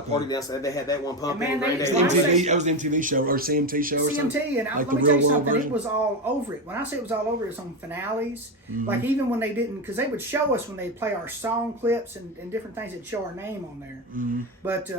Party Down South. They had that one pumping. And man, Great they- Day. when I say- MTV, that was the MTV show or CMT show or something. CMT, and Like let the me tell you real world something, version? it was all over it. When I say it was all over it, it's on finales. Mm-hmm. Like even when they didn't, because they would show us when they play our song clips and different things, they'd show our name on there. Mm-hmm. But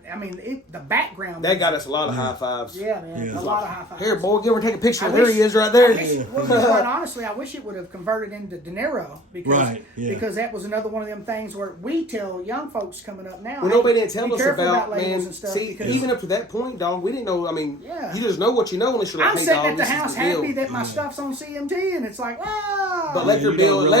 I mean, the background. That got us a lot of high fives. Yeah, man, Yeah. a lot of high fives. Here, boy, give her take a picture. I There wish- he is, right there. Well, quite honestly, I wish it would have converted into dinero Right, yeah. because that was another one of them things where we tell young folks coming up now. Well, hey, nobody didn't tell be us careful about, labels man. and stuff See, because even up to that point, dog, we didn't know. I mean, Yeah. you just know what you know unless you're like, I'm hey, sitting dog, at the this is house the deal. happy that my stuff's on CMT, and it's like, ah. But Yeah, electric you bill, don't realize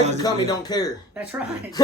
electric it, company yeah. don't care. That's right.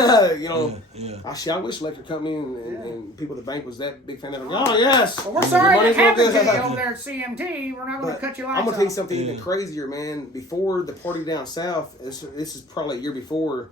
Yeah. I wish electric company and people at the bank was that big fan of them. Oh yes. Well, we're sorry Money that happened to goes- you over there at CMT. We're not going to cut your lights I'm gonna tell you off. something Yeah. even crazier, man. Before the Party Down South, this is probably a year before,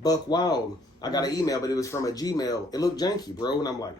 Buck Wild. I got an email, but it was from a Gmail. It looked janky, bro, and I'm like,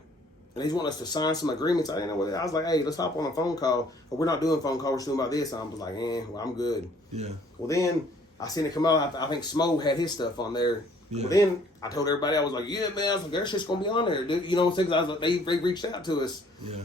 and he's wanting us to sign some agreements. I didn't know what it. I was like, hey, let's hop on a phone call. But we're not doing phone calls. We're doing about this. I was like, well, I'm good. Yeah. Well, then I seen it come out. I think Smo had his stuff on there. Yeah. Well, then I told everybody, I was like, yeah, man, I was like, their shit's gonna be on there, dude. You know what I'm saying? 'Cause I was like, they reached out to us. Yeah.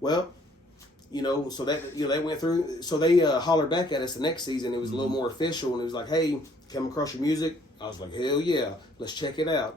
Well, so that that went through. So they hollered back at us the next season. It was a little more official, and it was like, hey, come across your music. I was like, hell yeah, let's check it out.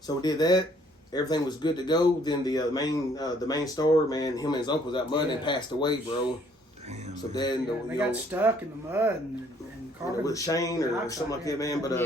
So we did that. Everything was good to go. Then the main star, man, him and his uncle was out mud and passed away, bro. Damn. So then Yeah, they got stuck in the mud and carbon with Shane or dioxide, something like yeah. that, man. But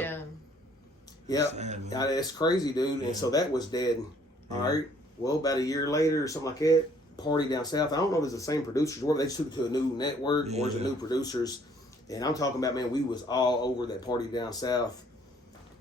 yeah, Sad, man. it's crazy, dude. And so that was dead. All right. Well, about a year later or something like that, Party Down South. I don't know if it's the same producers or whether they just took it to a new network or it's a Yeah. new producers. And I'm talking about, man, we was all over that Party Down South.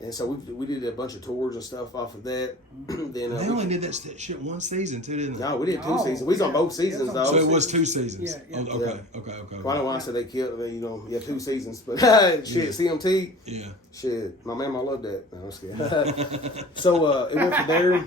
And so we did a bunch of tours and stuff off of that. Then they only did that shit one season too, didn't they? No, we did 2 seasons. We was on both seasons, though. So it was 2 seasons. Yeah. Oh, okay. Well, I don't know why I said they killed. 2 seasons, but shit, CMT. Yeah. Shit, my mama loved that. No, I'm just kidding. So it went from there.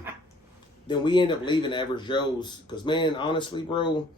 Then we ended up leaving Average Joe's because, man, honestly, bro,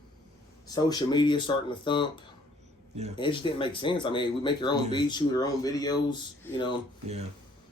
social media starting to thump. Yeah. And it just didn't make sense. I mean, we make our own beats, shoot our own videos, Yeah.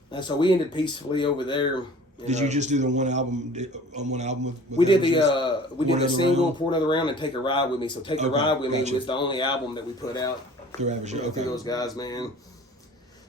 And so we ended peacefully over there. Did you just do the one album on one album with we did Averages? we did the single Pour Another Round and Take a Ride With Me. So Take a Ride With Me gotcha. was the only album that we put out Through Averages. through Okay. those guys, man.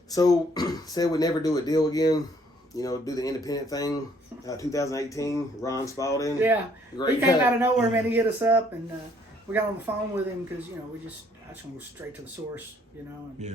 So said we'd never do a deal again. Do the independent thing. 2018, Ron Spalding. Yeah, Great he came cut. out of nowhere, man. He hit us up, and we got on the phone with him because I just want to go straight to the source, and, Yeah.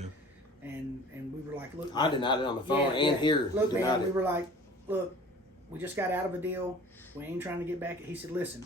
and we were like, look, I denied it on the phone and here. Look, denied man, it. we were like, look, we just got out of a deal. We ain't trying to get back. He said, listen,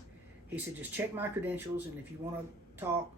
just check my credentials, and if you want to talk,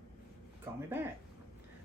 call me back.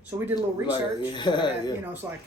So we did a little research. Yeah. It's like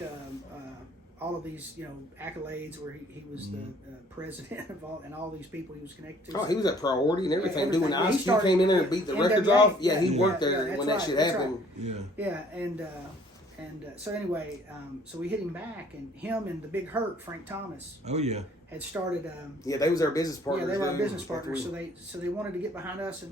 all of these, accolades where he was the president of all these people he was connected to. Oh, he was at Priority and everything, everything. doing Yeah, he Ice Cube started came in there and beat the records NWA. off. Yeah, he Yeah. worked Yeah, there that's when that right, shit that's happened. Yeah. Yeah, and so anyway, so we hit him back, and him and the Big Hurt, Frank Thomas, Oh yeah. had started. Yeah, they was our business partners. Yeah, they were our dude. business partners. So they wanted to get behind us,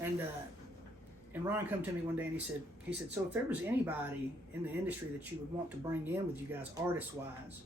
and Ron come to me one day and he said, so if there was anybody in the industry that you would want to bring in with you guys, artist wise,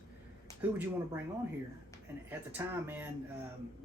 who would you want to bring on here? And at the time, man,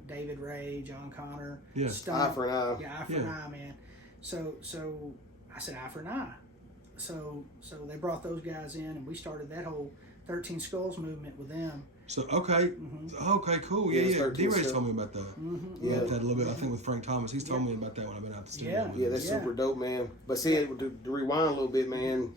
David Ray, John Connor, Yeah. Stone, Eye for an eye. yeah, eye for an eye, man. So I said eye for an eye. So they brought those guys in, and we started that whole 13 Skulls movement with them. So okay, cool. Yeah, Yeah, it's yeah. 13 D-Ray's stuff. told me about that. Yeah. About that a little bit. I think with Frank Thomas, he's told me about that when I've been out the studio. Yeah. Yeah, that's Yeah. super dope, man. But see, to rewind a little bit, man,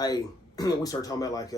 we started talking about like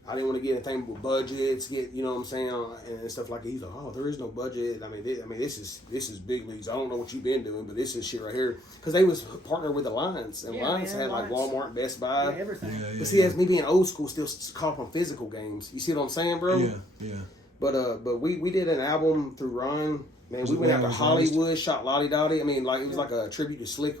I didn't want to get anything with budgets, you know what I'm saying, and stuff like that. He's like, oh, there is no budget. I mean, this is big leagues. I don't know what you've been doing, but this is shit right here. Because they was partnered with Alliance, and Yeah, Alliance man, had like Alliance. Walmart, Best Buy. Yeah, everything. Yeah, But see, as me being old school, still caught up on physical games. You see what I'm saying, bro? Yeah. But we did an album through Ron. Man, Was we it went Where out I to Was Hollywood, shot Lottie Dottie. I mean, like it was like a tribute to Slick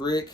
Rick.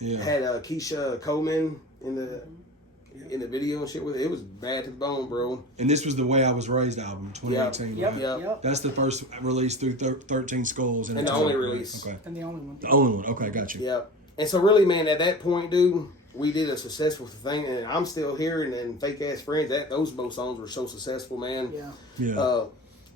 Yeah. Had Keisha Coleman in the video and shit with it. It was bad to the bone, bro. And this was the Way I Was Raised album, 2018. Yep. Right? Yep. That's the first release through 13 Skulls. And the only release. Okay. And the only one. The only one. Okay, got you. Yeah. And so really, man, at that point, dude, we did a successful thing, and I'm still here. And Fake Ass Friends, those both songs were so successful, man. Yeah. Yeah.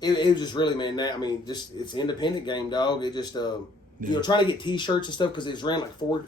It was just really, man. It's an independent game, dog. It just trying to get T-shirts and stuff because it's ran like four,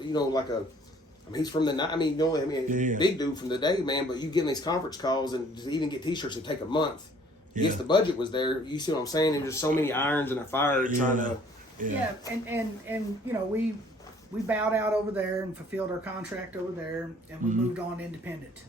he's from the big dude from the day, man. But you get in these conference calls and just even get T-shirts would take a month. Yeah. Yes, the budget was there. You see what I'm saying? There's just so many irons in a fire trying to. Yeah, and we bowed out over there and fulfilled our contract over there, and we moved on independent.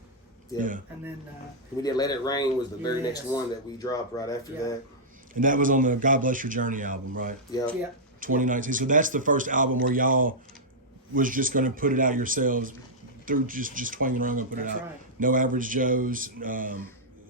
Yeah. And then We did Let It Rain was the very Yes. next one that we dropped right after that. And that was on the God Bless Your Journey album, right? Yeah. 2019. So that's the first album where y'all was just going to put it out yourselves through just Twang and Run and put it That's out. right. No Average Joes,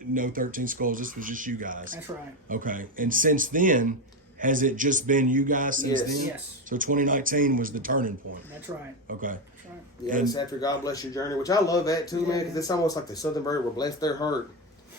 no 13 Skulls. This was just you guys. that's right. Okay. And since then, has it just been you guys since Yes. then? Yes. So 2019 was the turning point. That's right. Okay. That's right. Yeah, And- it's after God Bless Your Journey, which I love that too, man, Yeah. because it's almost like the Southern Bird will bless their heart.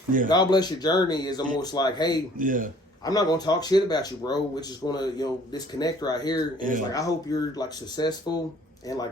Yeah. God Bless Your Journey is almost like, hey, Yeah. I'm not going to talk shit about you, bro. We're just going to, disconnect right here. And it's Yeah. like, I hope you're, like, successful. And, like,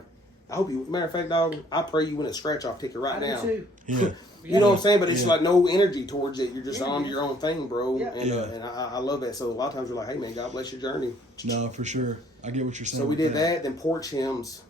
I hope you, matter of fact, dog, I pray you win a scratch-off ticket right I now. do too. Yeah. You know what I'm saying? But it's Yeah. like no energy towards it. You're just Yeah, on man. your own thing, bro. Yeah. And, Yeah. and I love that. So a lot of times you're like, hey, man, God bless your journey. No, for sure. I get what you're saying. So we did that, then porch hymns.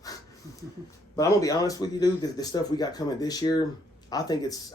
But I'm going to be honest with you, dude. The stuff we got coming this year, I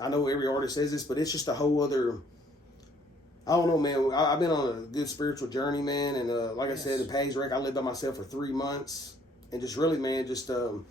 know every artist says this, but it's just a whole other, I don't know, man. I've been on a good spiritual journey, man. And like I said, in Pag's Wreck, I lived by myself for 3 months. And just really, man, just one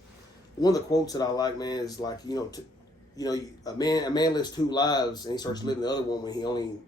of the quotes that I like, man, is like, a man lives 2 lives, and he starts living the other one when he only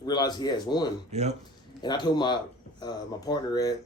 realizes he has one. Yep. And I told my partner at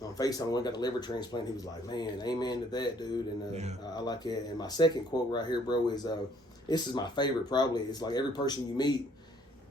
on FaceTime when I got the liver transplant, he was like, "Man, amen to that, dude." And I like it. And my second quote right here, bro, is this is my favorite probably. It's like every person you meet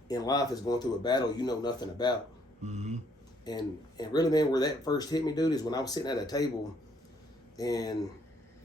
in life is going through a battle you know nothing about. Mm-hmm. And really, man, where that first hit me, dude, is when I was sitting at a table, and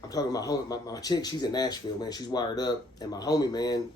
I'm talking to my homie, my chick, she's in Nashville, man. She's wired up, and my homie, man,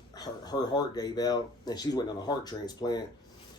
her heart gave out, and she's waiting on a heart transplant.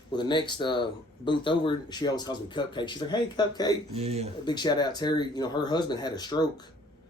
Well, the next booth over, she always calls me Cupcake. She's like, "Hey, Cupcake." Yeah. A big shout out, Terry. You know, her husband had a stroke,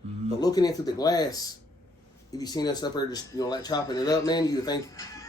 Mm-hmm. but looking in through the glass, if you seen us up there just, you know, like chopping it up, man, you would think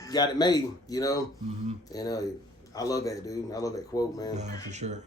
you got it made, you know? Mm-hmm. And I love that, dude. I love that quote, man. No, for sure.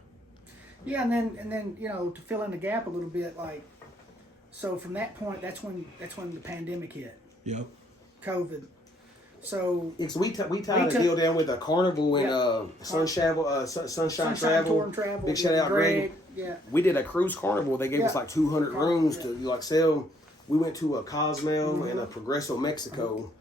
Yeah, and then you know, to fill in the gap a little bit, like, so from that point, that's when the pandemic hit, Yep. COVID. So Yeah, so we tied a deal down with a carnival and Sunshine Travel. Travel. Big shout out, Greg. Yeah. We did a cruise carnival. They gave us like 200 rooms Yeah. to like sell. We went to a Cozumel and a Progreso, Mexico,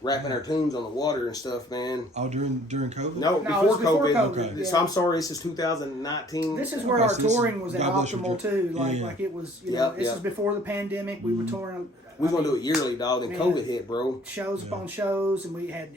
rapping our tunes on the water and stuff, man. Oh, during COVID? No, No, it was before before COVID. COVID, So yeah. I'm sorry, this is 2019. This is where Okay, our so this is- touring was at God bless your optimal job. too. Yeah, yeah. Like it was, you know, Yep, this yep. is before the pandemic. We were touring. we was gonna do it yearly, dog. Then Man. COVID hit, bro. Shows upon shows, and we had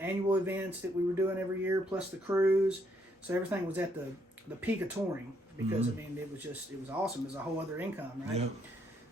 annual events that we were doing every year, plus the cruise. So everything was at the peak of touring because I mean it was awesome. It was a whole other income, right? Yep.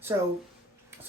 So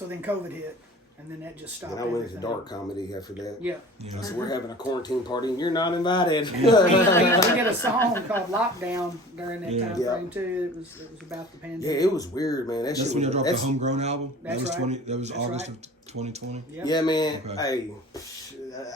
then COVID hit, and then that just stopped. And I went into everything. dark comedy after that. Yeah. Yeah. So we're having a quarantine party, and you're not invited. we did a song called "Lockdown" during that Yeah. time Yeah. frame too. It was about the Yeah, pandemic. it was weird, man. That That's shit when you was, dropped that's- the Homegrown album? That's That was right. That was That's August right. of 2020? Yep. Yeah, man. Okay. Hey,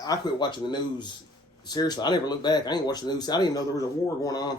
I quit watching the news. Seriously, I never looked back. I ain't watching the news. I didn't even know there was a war going on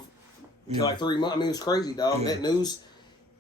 until like 3 months. I mean, it was crazy, dog. Yeah. That news.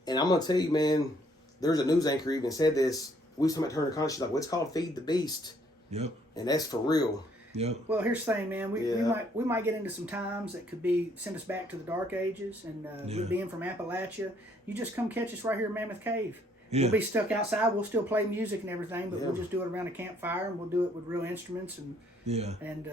And I'm gonna tell you, man. There's a news anchor even said this. We was talking about Turner Con. She's like, "Well, it's called Feed the Beast," Yep. and that's for real. Yep. Well, here's the thing, man. Yeah. We might get into some times that could send us back to the dark ages, and we're being from Appalachia. You just come catch us right here in Mammoth Cave. Yeah. We'll be stuck outside. We'll still play music and everything, but Yeah. we'll just do it around a campfire, and we'll do it with real instruments and Yeah.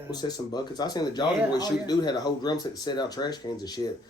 We'll set some buckets. I seen the Jolly Yeah, Boys oh, shoot. yeah. Dude had a whole drum set to set out trash cans and shit.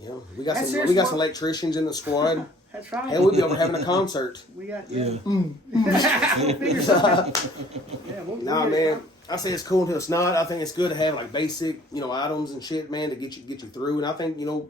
You know, we got That's some seriously what- electricians in the squad, that's right. and we'll be over having a concert. We got Yeah. we'll figure something out. Yeah, Nah, man. I say it's cool until it's not. I think it's good to have like basic, you know, items and shit, man, to get you through. And I think, you know,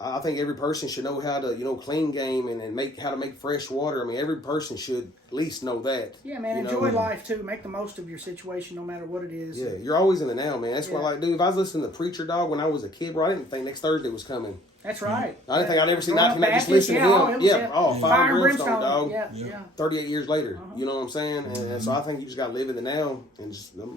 I think every person should know how to, you know, clean game and how to make fresh water. I mean, every person should at least know that. Yeah, man. you know? Enjoy life too. Make the most of your situation, no matter what it is. Yeah, you're always in the now, man. That's what Yeah. I like, dude. If I was listening to Preacher Dog when I was a kid, bro, I didn't think next Thursday was coming. That's right. I didn't think I'd ever see Growing up 19 just Baptist, listen to yeah, him. it was Yeah, oh, Fire and Brimstone, dog. Yeah, Yeah. yeah. 38 years later, you know what I'm saying? And so I think you just got to live in the now and just, I'm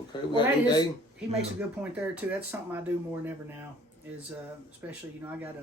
okay, we Well, got a that new is, day. he makes a good point there too. That's something I do more than ever now. Is especially, you know, I got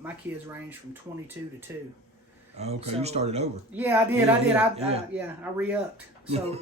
my kids range from 22 to 2. Oh, okay, So- you started over. Yeah, I did. Yeah, I re-upped. So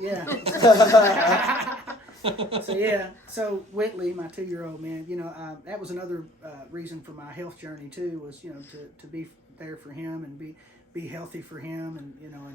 yeah. So Whitley, my 2-year-old, man, you know, that was another reason for my health journey too. Was, you know, to be there for him and be healthy for him, and you know,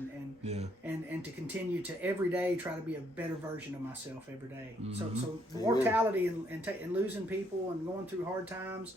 and to continue to every day try to be a better version of myself every day. So mortality and losing people and going through hard times,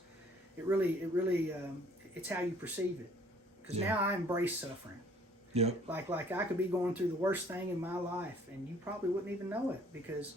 it really it's how you perceive it. Because now I embrace suffering. Yep. Like I could be going through the worst thing in my life, and you probably wouldn't even know it because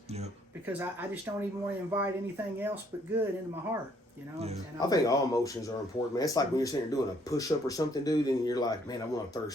I just don't even want to invite anything else but good into my heart, you know. Yeah. And I think all emotions are important, man. It's like when you're sitting there doing a push-up or something, dude, and you're like, man, I want a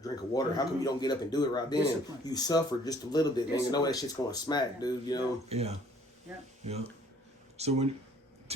drink of water. How come you don't get up and do it right then? Discipline. You suffer just a little bit, man. You know Discipline. that shit's going to smack, dude, you know? Yeah. Yeah. Yeah. So and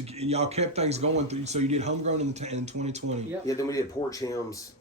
y'all kept things going through. So you did Homegrown in 2020. Yep. Yeah, then we did Porch Hymns.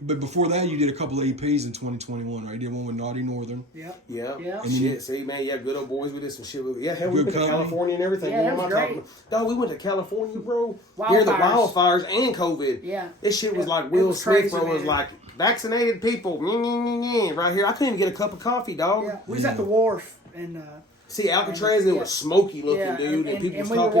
But before that, you did a couple of EPs in 2021, right? You did one with Naughty Northern. Yep. Yeah. Yeah. And Shit, see, man, yeah, good old boys. We did some shit with Yeah, hell, we Good went to company. California and everything. Yeah, man. that was I'm talking- great. Dog, we went to California, bro. During the wildfires and COVID. Yeah. This shit was Yeah. like It Will was Smith, crazy, bro. Was man. like, vaccinated people. Right here. I couldn't even get a cup of coffee, dog. Yeah. We was at the wharf and. See, Alcatraz, and it was smoky looking, Yeah, dude. And, and people was we were talking.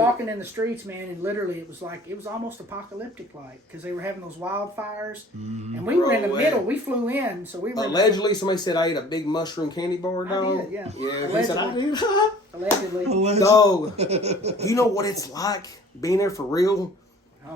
walking in the streets, man, and literally it was almost apocalyptic like because they were having those wildfires, and we were in the Bro, middle. We flew in, so we were Allegedly, somebody said I ate a big mushroom candy bar, dog. did, yeah. Yeah, he said I did. allegedly. Dog, you know what it's like being there for real?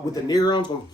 with the neurons going,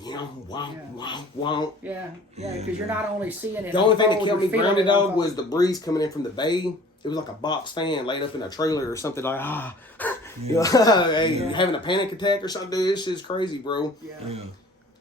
wow. Yeah, because you're not only seeing it. The only thing that kept me you're feeling grounded, it dog, was the breeze coming in from the bay. It was like a box fan laid up in a trailer or something like, you know, having a panic attack or something, dude. This shit's crazy, bro. Yeah.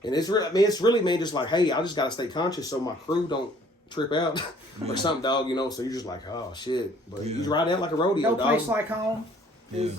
And it's really, I mean, it's really made just like, hey, I just got to stay conscious so my crew don't trip out or something, dog, you know. So you're just like, oh, shit. But you ride out like a rodeo, No dog. place like home. Is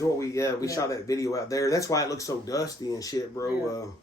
what we shot that video out there. That's why it looks so dusty and shit, bro.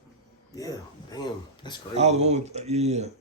Damn, that's crazy. Oh, the one with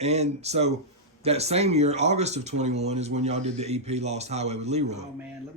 and so that same year, August of 21, is when y'all did the EP Lost Highway with Leroy. Oh man,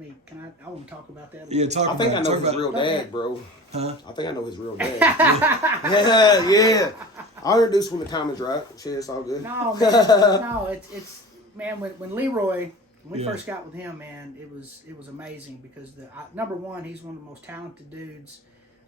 I want to talk about that. I think I know his real dad, bro. Huh? I think I know his real dad. yeah. I'll introduce when the time is right. Shit, it's all good. No, man, it's man. When Leroy, when we first got with him, man, it was amazing because number one, he's one of the most talented dudes,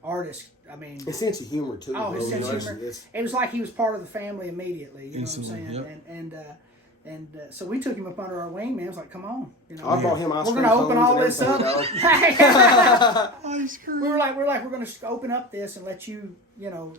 artists. I mean, his sense of humor too. Oh, bro. his sense of humor. It was like he was part of the family immediately. You know Instantly, what I'm saying? yep. And so we took him up under our wing, man. It was like, come on, you know. I bought him ice we're cream gonna open cones all and this everything, up. Ice cream. We're like, we're gonna open up this and let you,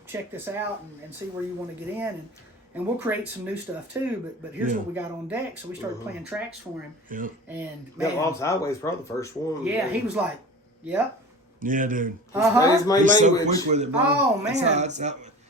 check this out and see where you want to get in, and we'll create some new stuff too. But here's what we got on deck. So we started playing tracks for him. Yeah. And That man, Lost Highway is probably the first one. yeah, he was like, yep. Yeah, dude. That is my He's language. so quick with it, bro. Oh, man.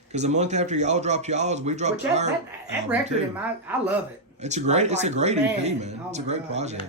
Because a month after y'all dropped y'all's, we dropped Which our that album, record, too. I love it. It's a great EP, man. Oh It's a my great God, project. yeah.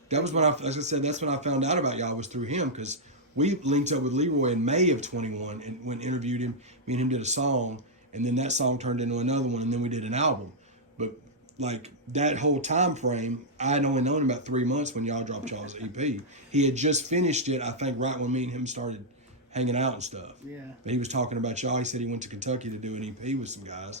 That was when as I said, that's when I found out about y'all was through him because we linked up with Leroy in May of 21 and when interviewed him, me and him did a song, and then that song turned into another one, and then we did an album. But like that whole time frame, I'd only known him about 3 months when y'all dropped y'all's EP. He had just finished it, I think, right when me and him started hanging out and stuff. Yeah. But he was talking about y'all. He said he went to Kentucky to do an EP with some guys.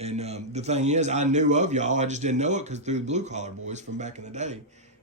And the thing is, I knew of y'all. I just didn't know it because through the Blue Collar Boys from back in the day.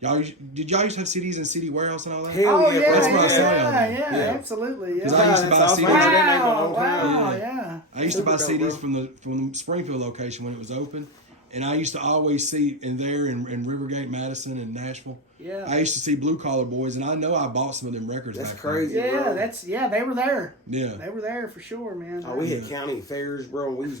Did y'all used to have CDs in CD Warehouse and all that? Hell Oh yeah, yeah, bro. That's what I saw y'all do. yeah, absolutely. Because Yeah. I used to buy CDs. Wow, yeah. I used to buy Super dope, CDs from the Springfield location when it was open, and I used to always see in Rivergate, Madison, and Nashville. Yeah. I used to see Blue Collar Boys, and I know I bought some of them records. That's back crazy. Yeah, bro. they were there. Then. They were there for sure, man. Oh, we had county fairs, bro, and we was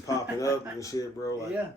popping up and shit, bro. Like, Yeah.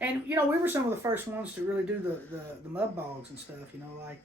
And we were some of the first ones to really do the mud bogs and stuff.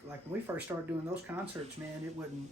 Like when we first started doing those concerts, man, it wouldn't.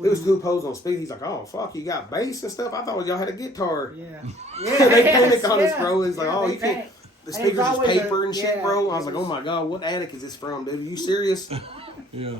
It was cool posing on speed. He's like, "Oh fuck, you got bass and stuff." I thought y'all had a guitar. Yeah. They panicked on us, bro. He's like, Yeah, "Oh, they you can't." panicked. The And speakers it's is always paper and shit, yeah, bro. I it was like, was- "Oh my god, what attic is this from, dude? Are you serious?" Yeah.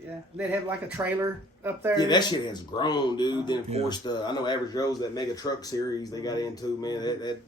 Yeah. They'd have like a trailer up there. Yeah, that shit has grown, dude. Then of Yeah. course, I know Average Joe's that mega truck series they got into, man. That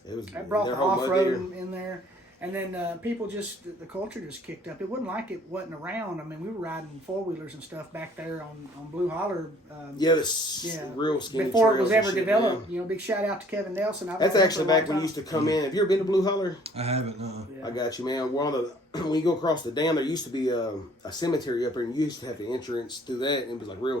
it was. That brought their the whole off mud road digger. in there. And then the culture just kicked up. It wasn't like it wasn't around. I mean, we were riding 4-wheelers and stuff back there on Blue Holler. Yeah, the real skinny before it was trails and ever shit, developed. man. Big shout out to Kevin Nelson. That's actually back when you used to come in. Have you ever been to Blue Holler? I haven't. Yeah. I got you, man. We're on when you go across the dam, there used to be a cemetery up there, and you used to have the entrance through that, and it was like real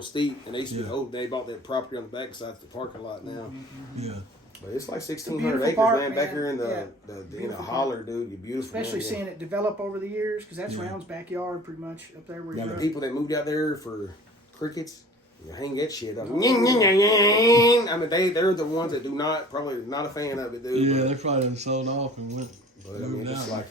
steep. And they used to they bought that property on the back side of the parking lot now. Yeah. But it's like 1,600 beautiful acres, park, man. Back man. here in Yeah. the in the holler, dude. You're beautiful. Especially man. seeing it develop over the years, because that's Yeah. Round's backyard pretty much up there where Now you the grew up. people that moved out there for crickets, you hang that shit up. I mean, they're the ones that probably not a fan of it, dude. Yeah, but, they probably done sold off and went. but I mean, moved it's out. like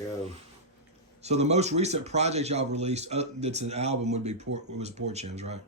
So the most recent project y'all released that's an album would be was Port Gems, right?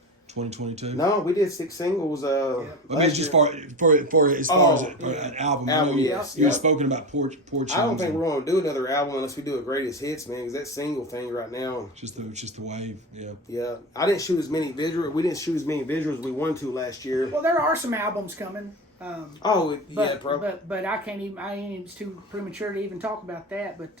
2022. no, we did 6 singles. I mean, last just year. for as far as an album. I know yes, you yeah. spoken about Port Gems. I don't think we're going to do another album unless we do a greatest hits, man. Because that single thing right now, just the wave. Yeah. yeah. I didn't shoot as many visuals. We didn't shoot as many visuals as we wanted to last year. Well, there are some albums coming. Yeah, probably. But I can't even. It's too premature to even talk about that. But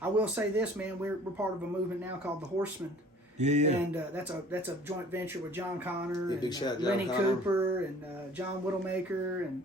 I will say this, man. We're part of a movement now called the Horsemen. Yeah. And that's a joint venture with John Connor Yeah, big shout out and John Lenny Connor. Cooper and John Whittlemaker and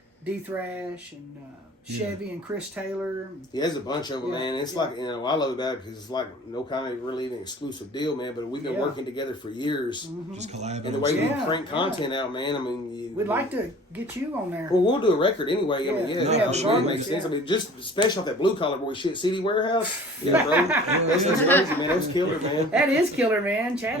D Thrash and Chevy and Chris Taylor. Yeah, there's a bunch of them, man. It's like, I love about it because it's like no kind of really even exclusive deal, man. But we've been working together for years. Just collabing. And the way we crank content out, man, I mean... We'd like to get you on there. Well, we'll do a record anyway. I mean, sure. It makes sense. I mean, just especially off that Blue Collar Boy shit, CD Warehouse. Yeah, bro. That's crazy, man. That's killer, man. That is killer, man. Chad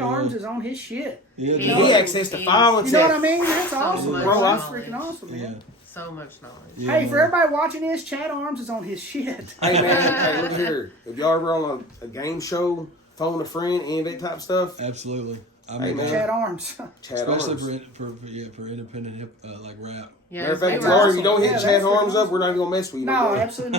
Arms is on his shit. Yeah, he accessed the file and You know what I mean? That's awesome, much bro. That's knowledge. freaking awesome, man. So much knowledge. Yeah, Hey, for everybody watching this, Chad Arms is on his shit. Hey, man, hey, look here. If y'all ever on a game show, phone a friend, any of that type of stuff, Absolutely. I Hey, mean, man. Chad Arms. Chad especially Arms. for independent hip like rap. Yeah, Matter of fact, we tomorrow were, if you don't hit Yeah, Chad that's Arms freaking up, we're not even going to mess with you. No, more. absolutely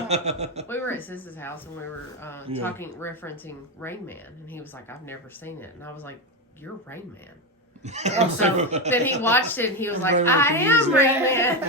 not. we were at Sis's house and we were referencing Rain Man, and he was like, "I've never seen it," and I was like, "You're Rain Man." And so then he watched it and he was like, "I am Rain Man."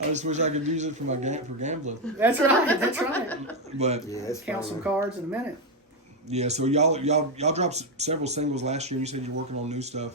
I just wish I could use it for for gambling. That's right. That's right. But Yeah, it's Count fun, some man. cards in a minute. yeah, so y'all dropped several singles last year. And you said you're working on new stuff.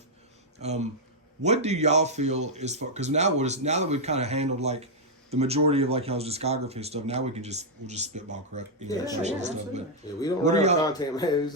What do y'all feel is for? Because now that we've kind of handled like the majority of like y'all's discography stuff, now we'll just spitball correct, Yeah, personal stuff. absolutely. But Yeah, we don't What run are out of y'all- content, man.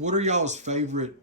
what are y'all's favorite?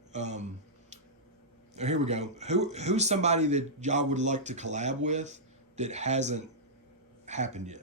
Here we go. Who's somebody that y'all would like to collab with that hasn't happened yet?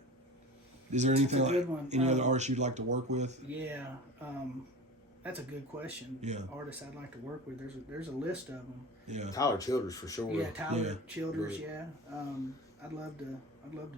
Is there anything That's a like good one. any other artists you'd like to work with? Yeah, that's a good question. Yeah. Artists I'd like to work with. There's a list of them. Yeah. Tyler Childers for sure. Yeah, Tyler Yeah. Childers. Right. Yeah, I'd love to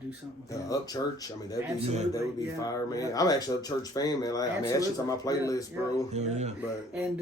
do something with him. Up Church, I mean that Absolutely, would be yeah. fire, man. Yeah. I'm actually a Church fan, man. Like, I mean that shit's on my Absolutely. playlist, Yeah, bro. Yeah. But And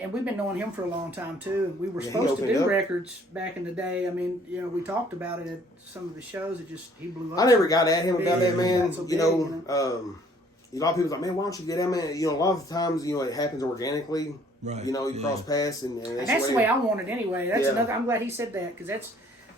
and we've been knowing him for a long time too. We were Yeah, he supposed to opened do up. records back in the day. I mean, we talked about it at some of the shows. He blew up. I never got at him about Big, that, man. not so big, A lot of people's like, man, why don't you get that, man? A lot of the times, it happens organically. Right. You cross paths, and And that's the way I want it anyway. That's Yeah. another. I'm glad he said that because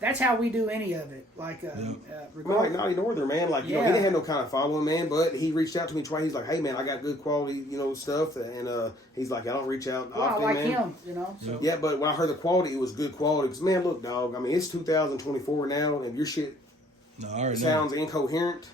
that's how we do any of it. Like, Well, like regardless. Naughty Northern, man, like, he didn't have no kind of following, man, but he reached out to me twice. He's like, hey, man, I got good quality, stuff. And he's like, I don't reach out Well, I often, like man. him, So. Yeah, but when I heard the quality, it was good quality. Because, man, look, dog, I mean, it's 2024 now, and your shit No, I already know. sounds incoherent.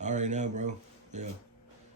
I already know, bro. Yeah.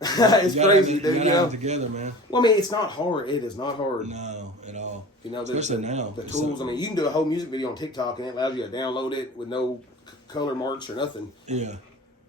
It's You gotta crazy, have it- dude, You gotta have it together, man. Well, I mean, it's not hard. It is not hard. No, at all. The Especially now. tools. I mean, you can do a whole music video on TikTok, and it allows you to download it with no color marks or nothing. Yeah.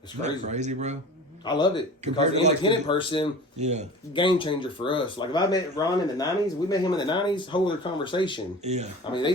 It's Isn't that crazy. crazy, bro? I love it because Compared the to, like, independent the- person, Yeah. game changer for us. Like if I met Ron in the '90s, we met him in the '90s. Whole other conversation. Yeah. I mean,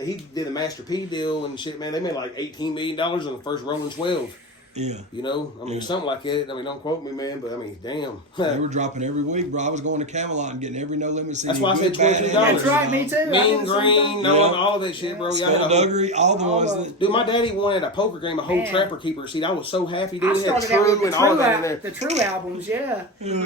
he did a Master P deal and shit. Man, they made like $18 million on the first Rolling 12. Yeah. I mean, something like that. I mean, don't quote me, man, but I mean, damn. They were dropping every week, bro. I was going to Camelot and getting every No Limit CD. That's why I said good, bad, $22. and That's right, me everything. too. I did Mean the same Green, thing. no, Yeah. all of that shit, bro. Yeah, I had a whole, Skullduggery, all the all ones of- that. dude, my daddy wanted a poker game, a whole Man. Trapper Keeper seat. I was so happy, I dude. It had started out with True the and all of that in true, there. the true albums,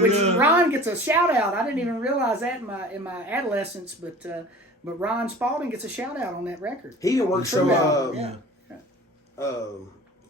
which Ron gets a shout out. I didn't even realize that in my adolescence, but Ron Spalding gets a shout out on that record. He even worked True some, album, yeah.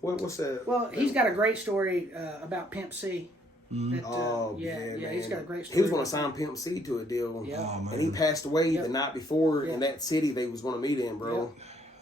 what's that? Well, he's got a great story about Pimp C. That, Oh, yeah, man. he's got a great story. He was going to about sign Pimp C to a deal. Yeah. Oh, man. And he passed away Yep. the night before Yep. in that city they was going to meet in, bro.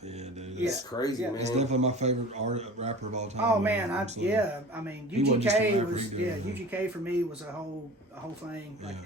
Yeah, dude. Yeah. It's crazy, Yeah. man. It's definitely my favorite rapper of all time. Oh man, Absolutely. I mean He wasn't just a UGK rapper, was he did, man. UGK for me was a whole thing. Like,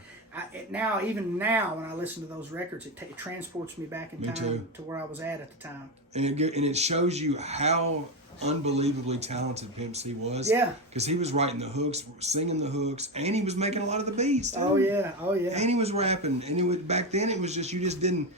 Yeah. even now when I listen to those records, it transports me back in Me time too. to where I was at the time. And it shows you how unbelievably talented Pimp C was. Yeah. Because he was writing the hooks, singing the hooks, and he was making a lot of the beats. Too. Oh yeah. And he was rapping, and back then it was just you just didn't.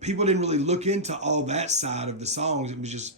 People didn't really look into all that side of the songs. It was just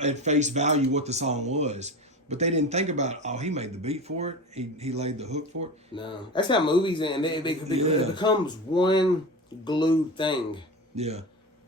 at face value what the song was, but they didn't think about he made the beat for it. He laid the hook for it. No. That's how movies, and it becomes one glued thing. Yeah.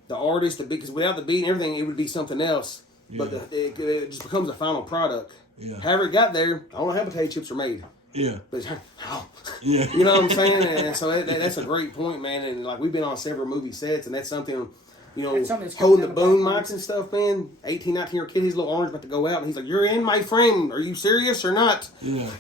The artist, because without the beat and everything, it would be something else. But Yeah. it just becomes a final product. Yeah. However it got there, I don't know how potato chips are made. Yeah. But how? Yeah. You know what I'm saying? And so that's a great point, man. And like we've been on several movie sets, and that's something, That's something that's holding the coming boom down the mics and stuff, man. 18, 19-year-old kid, his little arm's about to go out, and he's like, "You're in my frame. Are you serious or not?" Yeah.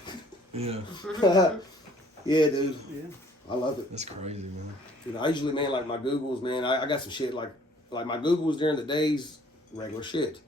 Yeah. Yeah, dude. Yeah. I love it. That's crazy, man. Dude, I usually, man, like my Googles, man. I got some shit like my Googles during the days, regular shit.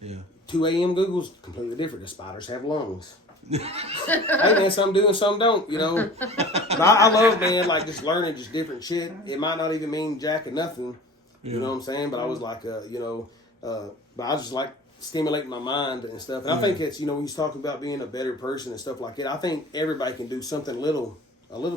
Yeah. 2 a.m. Google's completely different. The spiders have lungs. Hey man, some do and some don't, you know. But I love, man, like just learning just different shit. It might not even mean jack or nothing, you know what I'm saying? But I was like, you know, but I just like stimulating my mind and stuff. And I think it's, you know, when he's talking about being a better person and stuff like that, I think everybody can do something a little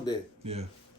bit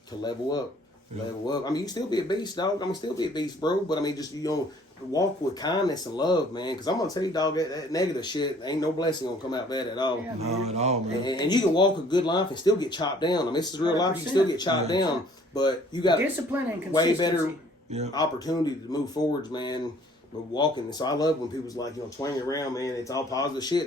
to level up. Level up. I mean, you still be a beast, dog. I mean, still be a beast, bro. But I mean, just, you know, walk with kindness and love, man. Because I'm going to tell you, dog, that negative shit, ain't no blessing going to come out bad at all. Yeah, no, at all, man. And you can walk a good life and still get chopped down. I mean, this is real life. You can still get chopped down. But you got discipline and way consistency. better opportunity to move forwards, man. But walking. And so I love when people's like, you know, twanging around, man. It's all positive shit.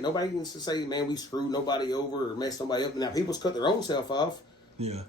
Nobody can say, man, we screwed nobody over or messed somebody up. Now, people's cut their own self off. Yeah.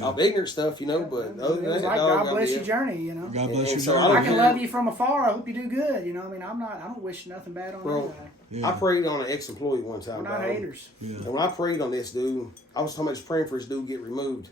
All ignorant stuff, you know, but other than that, like, God bless your journey, you know. God bless your so journey. I can love you from afar. I hope you do good. You know, I mean, I don't wish nothing bad on anybody. Yeah. I prayed on an ex-employee one time. We're not haters. Yeah. And when I prayed on this dude, I was talking about just praying for this dude to get removed.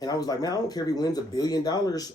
And I was like, man, I don't care if he wins $1 billion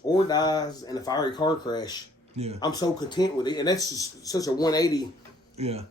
or dies in a fiery car crash. Yeah. I'm so content with it. And that's just such a 180. Yeah.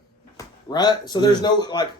Right? So there's no, like,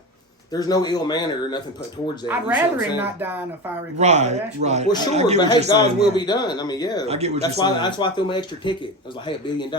there's no ill manner or nothing put towards that. I'd rather him not die in a fiery car crash. Right. Well, sure, I but hey, God's will be done. I mean, yeah. I get what that's you're why, saying. That's why I threw my extra ticket. I was like, hey, $1 billion.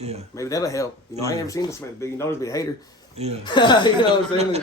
Yeah. Maybe that'll help. You know, I ain't never seen this man $1 billion be a hater. Yeah. You know what I'm saying?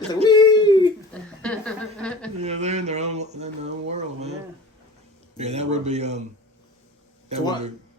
It's like, wee! Yeah, they're in their own world, man. Yeah, that would be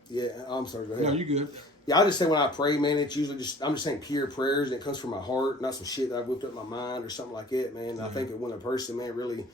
Yeah, I'm sorry, go ahead. No, you good. Yeah, I just say when I pray, man, it's usually just, I'm just saying pure prayers, and it comes from my heart, not some shit that I've whipped up in my mind or something like that, man. And I think that when a person, man, really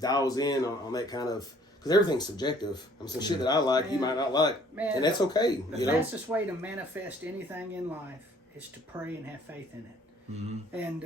dials in on that kind of, because everything's subjective. I'm saying shit that I like, you might not like, and that's okay. The You know? fastest way to manifest anything in life is to pray and have faith in it. Mm-hmm. And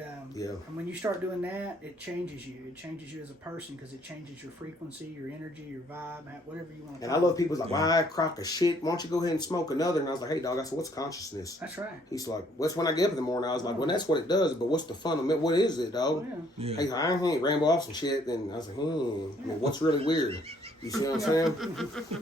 when you start doing that, it changes you. It changes you as a person because it changes your frequency, your energy, your vibe, whatever you want to And I love people's like, why crock of shit? Why don't you go ahead and smoke another? And I was like, hey, dog, I said, what's consciousness? That's right. He's like, what's when I get up in the morning? I was like, well, that's what it does, but what's the fundamental? What is it, dog? Yeah. He's like, I ain't ramble off some shit. And I was like, I mean, what's really weird? You see what I'm saying?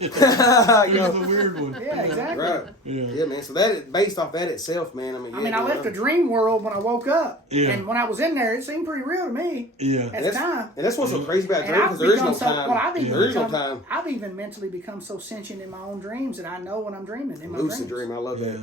That's a weird one. Yeah, exactly. Right. Yeah, man. So that, based off that itself, man, I mean, I left the dream world when I woke up. Yeah. And when I was in there, it seemed pretty real to me. Yeah. At the time. And that's what's so crazy about And dreams, because there is no time. There is no time. I've even mentally become so sentient in my own dreams that I know when I'm dreaming in my Lucid dreams. dream, I love that.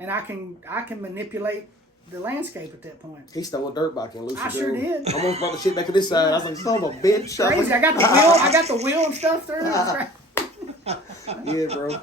And I can manipulate the landscape at that point. He stole a dirt bike in Lucid I dream. sure did. Almost brought the shit back to this side. I was like, son of a bitch. Crazy. I got the wheel and stuff through. Yeah, bro.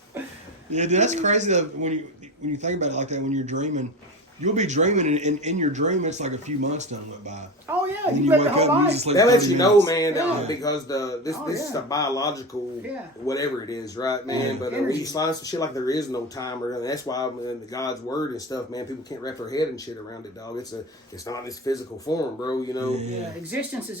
Yeah, dude, that's crazy that when you think about it like that, when you're dreaming, you'll be dreaming, and in your dream, it's like a few months done went by. Oh yeah, And you you live wake the whole up and you life. just like That lets 30 you know, minutes. man, because this is a biological, whatever it is, right, man? But when you slide some shit like there is no time, or that's why in the God's word and stuff, man, people can't wrap their head and shit around it, dog. It's not in this physical form, bro. You know. Yeah, existence is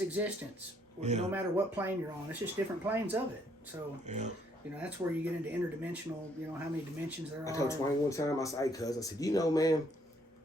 existence. No matter what plane you're on, it's just different planes of it. So. Yeah. You know, that's where you get into interdimensional, how many dimensions there are. I told Twang one time, I said, hey, cuz, I said, man,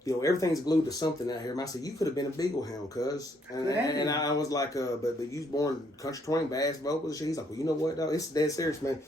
everything's glued to something out here. And I said, you could have been a beagle hound, cuz. And I was like, but you was born country twang, bass vocals and shit. He's like, well, you know what, dog? It's dead serious, man.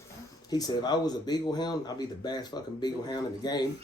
He said, if I was a beagle hound, I'd be the baddest fucking beagle hound in the game.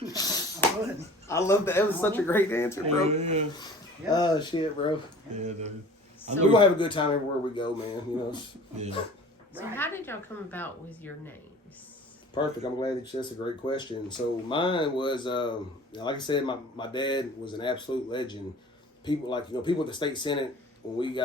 I would. I love that. That was such a great answer, bro. Yeah. Oh, shit, bro. Yeah, dude. We're going to have a good time everywhere we go, man. Yeah. So how did y'all come about with your names? Perfect. I'm glad that's a great question. So mine was, like I said, my dad was an absolute legend. People people at the state senate when we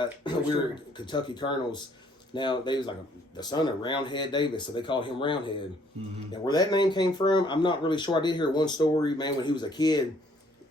were Kentucky colonels. Now they was like the son of Roundhead Davis, so they called him Roundhead. Mm-hmm. And where that name came from, I'm not really sure. I did hear one story, man, when he was a kid.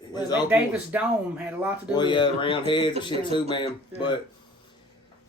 Well, that Davis Dome had a lot to do with it. Well, yeah, Roundheads and shit too, man. Yeah. But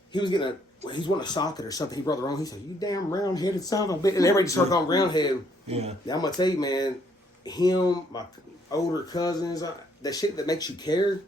he was getting he's wanting a socket or something. He brought the wrong. He said, "You damn round-headed son of a bitch!" And everybody started calling him Roundhead. Yeah. Now, I'm gonna tell you, man. Him, my older cousins, that shit that makes you care,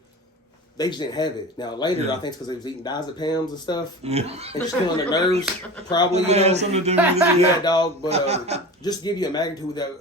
they just didn't have it. Now later, I think it's because they was eating diazepams and stuff, and just killing their nerves, probably. You know, something to do with it. Yeah, dog. But just to give you a magnitude that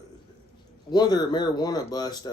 one of their marijuana bust,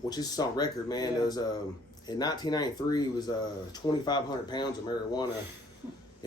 which is on record, man, was in 1993 was 2,500 pounds of marijuana.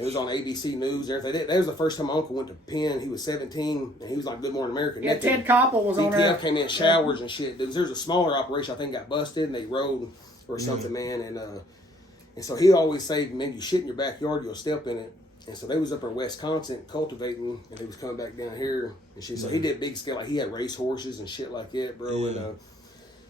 It was on ABC News and everything. That was the first time my uncle went to Penn. He was 17, and he was like Good Morning America. Yeah, Ted Koppel was on there. DTF came in showers and shit. There's a smaller operation I think got busted, and they rode or something, man. And so he always say, man, you shit in your backyard, you'll step in it. And so they was up in Wisconsin cultivating, and they was coming back down here and shit. So he did big scale, like he had race horses and shit like that, bro. Yeah. And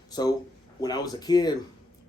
so when I was a kid,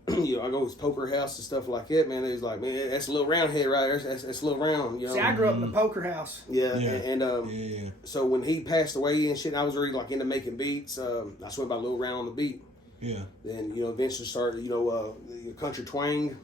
you know, I go to poker house and stuff like that, man. They was like, man, that's a little round head right there. That's a little round, you know. See, I grew up in the poker house. Yeah, Yeah. So when he passed away and shit, and I was really like into making beats. I swung by a little round on the beat. Yeah. Then, you know, eventually started, you know, the country twang.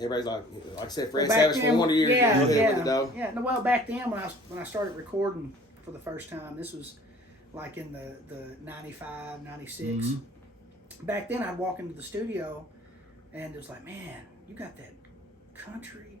Everybody's like I said, Fred Well, Savage back for then, 1 year. yeah. Yeah. No, well, back then when I started recording for the first time, this was like in the 95, 96. Mm-hmm. Back then, I'd walk into the studio, and it was like, man, you got that country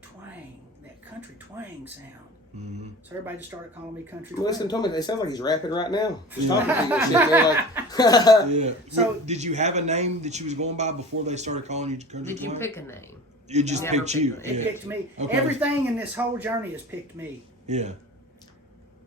twang sound. Mm-hmm. So everybody just started calling me country Well, twang. listen to me. It sounds like he's rapping right now. Just Yeah. talking to you and shit, man. Like, Yeah. So- Did you have a name that you was going by before they started calling you country Did you twang? pick a name? It just Never picked you. picked It Yeah. picked me. Okay. Everything in this whole journey has picked me. Yeah.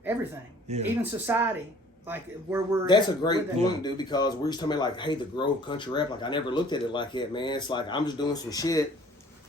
Everything. Yeah. Even society. Like where we're that's a at great with it. point, dude, because we're just talking about, like, hey, the grove country rap. Like, I never looked at it like that, man. It's like I'm just doing some shit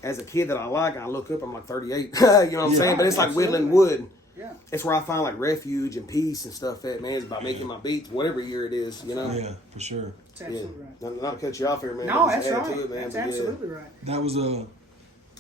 as a kid that I like. I look up, I'm like 38. You know what I'm saying? But it's like Absolutely. whittling wood. Yeah. It's where I find, like, refuge and peace and stuff at, man, is by making my beats, whatever year it is, you know? Yeah, for sure. It's absolutely right. Not to cut you off here, man. No, but just that's add right. to it, man, That's but yeah. absolutely right. That was a.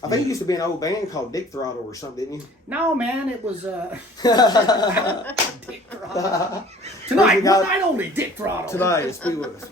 I think you used to be an old band called Dick Throttle or something, didn't you? No, man, it was Dick Throttle. Tonight, one night only, Dick Throttle. Tonight, speak with us.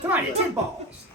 Tonight at Tit Balls.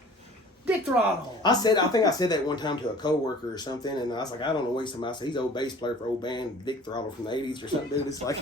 Dick Throttle. I think I said that one time to a coworker or something, and I was like, I don't know, waste time. I said, he's an old bass player for old band Dick Throttle from the 80s or something. Dude, it's like,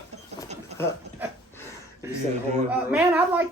it's that hard, bro. Man, I'd like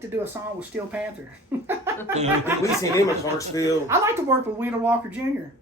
to do a song with Steel Panther. We seen him at Clarksville, I'd like to work with Wheeler Walker Jr.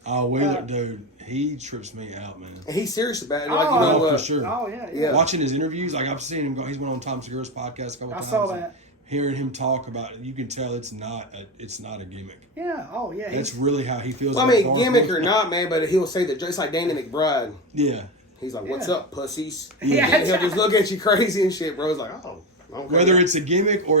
Oh, Wheeler, dude, he trips me out, man. and he's serious about it. Like, Oh, you know, Oh, for sure. Oh yeah, Yeah. Watching his interviews, like I've seen him go. He's went on Tom Segura's podcast a couple I times. saw and that. Hearing him talk about it, you can tell it's not a gimmick. Yeah. Oh yeah. That's really how he feels. well, I about mean, bar gimmick work. or not, man, but he'll say that just like Danny McBride. Yeah. He's like, "What's Yeah. up, pussies?" Yeah. And he'll just look at you crazy and shit, bro. It's like, oh, okay. Whether it's a gimmick or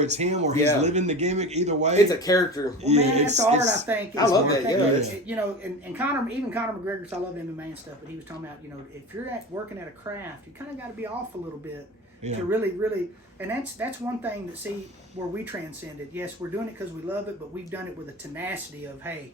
it's him or he's Yeah. living the gimmick, either way, it's a character. Well, man, yeah, that's the art. I it's- think. I love that, think yeah. it's- you know, and Conor McGregor's. I love MMA and stuff, but he was talking about, you know, if you're working at a craft, you kind of got to be off a little bit Yeah. to really. And that's one thing that where we transcended. Yes, we're doing it because we love it, but we've done it with a tenacity of, hey,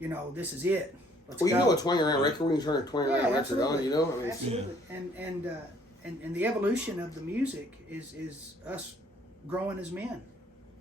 you know, this is it. Let's Well, you go. know a twang around record when you turn a twang around record absolutely. on, you know? I mean, Absolutely. And the evolution of the music is us growing as men.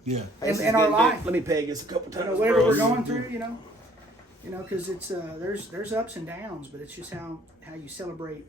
yeah. And our life. Let me peg this a couple You know, times. whatever bro. we're going through, you know, because it's there's ups and downs, but it's just how you celebrate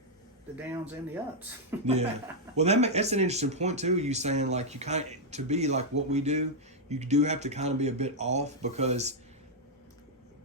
the downs and the ups. Yeah. Well, that's an interesting point too. You saying like you kind of, to be like what we do, you do have to kind of be a bit off, because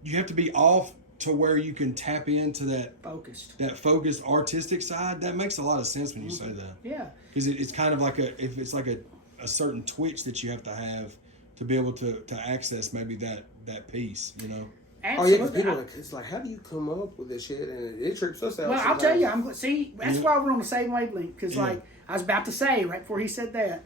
you have to be off to where you can tap into that focused artistic side. That makes a lot of sense when you say that. Yeah. Because it's kind of like it's like a certain twitch that you have to be able to access maybe that piece, you know. Oh yeah, because Absolutely. people it's like, how do you come up with this shit? And it trips us out. Well, I'll sometimes. tell you, that's why we're on the same wavelength. Because Yeah. like I was about to say right before he said that,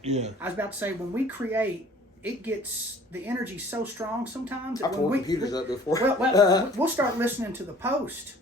Yeah. I was about to say when we create, it gets the energy so strong sometimes that I've when tore computers up before. well, we'll start listening to the post,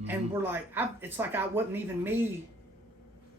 Mm-hmm. and we're like, it's like I wasn't even me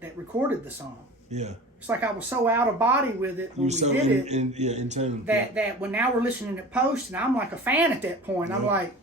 that recorded the song. Yeah. It's like I was so out of body with it when You're we so did it in tune. that when now we're listening to post, and I'm like a fan at that point. I'm Yeah. like,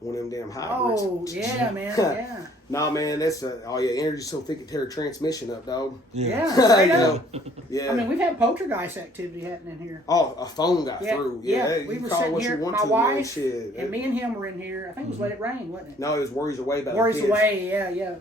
One of them damn hybrids. oh yeah, man, yeah, Nah, man, that's energy's so thick it tear a transmission up, dog. yeah, straight You up. know? Yeah. I mean, we've had poltergeist activity happening here. Oh, a phone got Yeah, through. yeah. You We were call sitting what here. you want My to, man, wife shit. and me and him were in here. I think it was Let It Rain, wasn't it? No, it was Worries Away by Worries the Kids. Away, yeah.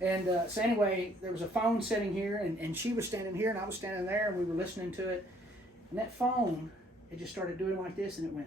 And so anyway, there was a phone sitting here, and she was standing here, and I was standing there, and we were listening to it. And that phone, it just started doing like this, and it went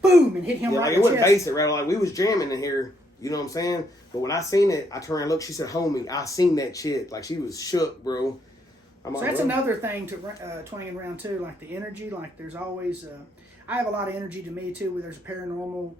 boom and hit him Yeah, right like, in it the wasn't chest. basic, right? Like, we was jamming in here, you know what I'm saying? But when I seen it, I turned and looked, she said, homie, I seen that shit. Like, she was shook, bro. I'm So like, that's well, another thing to twanging around too, like the energy. Like there's always, I have a lot of energy to me too. Where there's a paranormal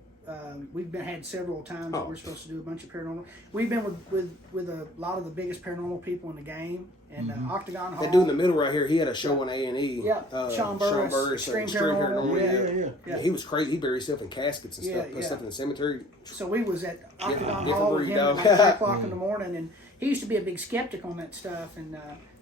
we've had several times that we're supposed to do a bunch of paranormal. We've been with a lot of the biggest paranormal people in the game, and Octagon Hall. That dude in the middle right here, he had a show on A&E. Yeah, Sean Burris, Extreme Paranormal. Yeah, he was crazy. He buried himself in caskets and stuff, put stuff in the cemetery. So we was at Octagon Hall with him at like 3 o'clock in the morning, and he used to be a big skeptic on that stuff, and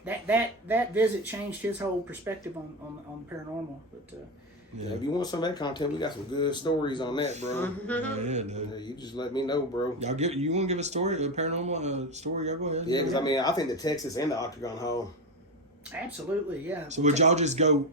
that visit changed his whole perspective on paranormal. But if you want some of that content, we got some good stories on that, bro. Dude. You just let me know, bro. You want to give a story, a paranormal story? Y'all go ahead. Yeah, because I mean, I think the Texas and the Octagon Hall. Absolutely, yeah. So would y'all just go?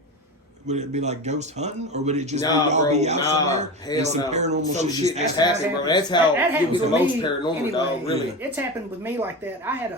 Would it be like ghost hunting, or would it just be out somewhere and some paranormal shit just happen, bro? That's how you be the most paranormal, anyway, dog. Really, it's happened with me like that. I had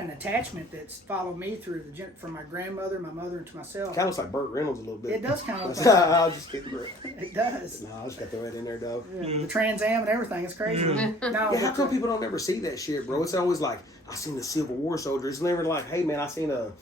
an attachment that's followed me through from my grandmother, my mother, and to myself. Kind of looks like Burt Reynolds a little bit. It does kind of look like I was just kidding, bro. It does. No, I just got the right in there, dog. Yeah. The Trans Am and everything. It's crazy. How come people don't ever see that shit, bro? It's always like, I seen the Civil War soldier. It's never like, hey, man, I seen a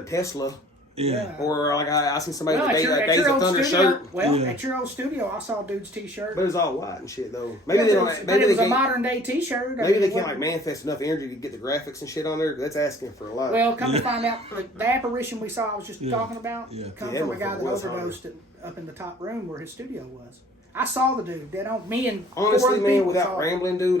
Tesla. Yeah. Or like I seen somebody with a Days of Thunder shirt. Well, at your old studio, I saw a dude's T-shirt. But it was all white and shit, though. Maybe they don't. Maybe it was a modern day T-shirt. Maybe they can't like manifest enough energy to get the graphics and shit on there. That's asking for a lot. Well, come to find out, the apparition we saw I was just talking about come from a guy that overdosed up in the top room where his studio was. I saw the dude. That on me and honestly, man, without rambling, dude,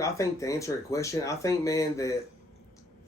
I think to answer that question, I think, man, that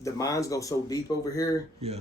the minds go so deep over here. Yeah.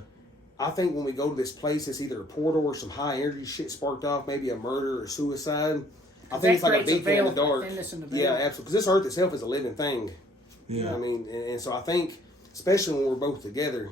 I think when we go to this place, it's either a portal or some high energy shit sparked off, maybe a murder or suicide. I think it's like a beacon in the dark. Yeah, absolutely. Because this earth itself is a living thing. Yeah. You know what I mean? And so I think, especially when we're both together,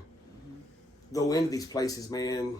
go into these places, man,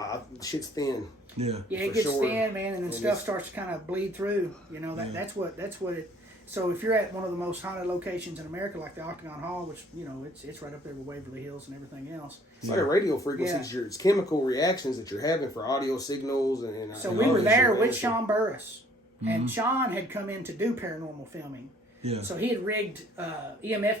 shit's thin. Yeah. Yeah, it gets thin, man, and then stuff starts to kind of bleed through. You know, that's what it. So if you're at one of the most haunted locations in America, like the Octagon Hall, which, you know, it's right up there with Waverly Hills and everything else. It's like a radio frequencies. It's chemical reactions that you're having for audio signals. So we were there with Sean Burris, and Sean had come in to do paranormal filming. Yeah. So he had rigged EMF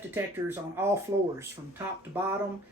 detectors on all floors from top to bottom,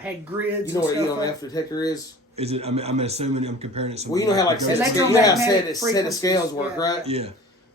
had grids. You know what an EMF detector is? Is it? I'm assuming I'm comparing it to something. Well, you know how like set of scales work, right? Yeah.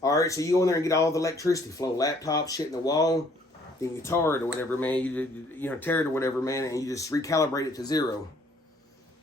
All right, so you go in there and get all the electricity flow, laptop, shit in the wall, then you tar it or whatever, man. You tear it or whatever, man, and you just recalibrate it to 0.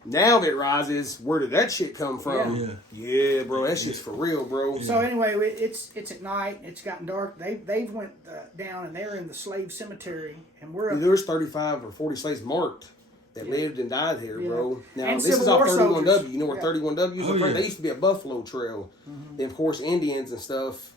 Now that it rises, where did that shit come from? Yeah, bro, that shit's for real, bro. So anyway, it's at night. It's gotten dark. They've went down and they're in the slave cemetery, and we're up. There's 35 or 40 slaves marked that lived and died here, bro. Now, and this is off 31W. Soldiers. You know where 31W is? There used to be a buffalo trail. Then, of course, Indians and stuff,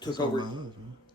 took over.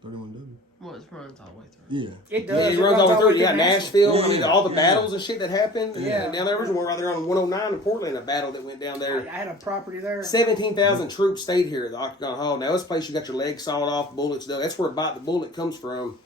31W. Well, it runs all the way through. Yeah. It does. It runs all the way through. You got Nashville. Yeah, I mean, all the battles and shit that happened. Yeah. And down there was one right there on 109 in Portland, a battle that went down there. I had a property there. 17,000 troops stayed here at the Octagon Hall. Now, this place you got your legs sawed off, bullets dug. That's where Bite the Bullet comes from.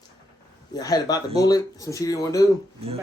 I had to bite the bullet. Some shit you didn't want to do. I'm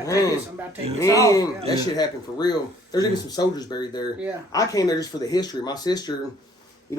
about to take this off. That shit happened for real. There's even some soldiers buried there. Yeah. I came there just for the history. My sister,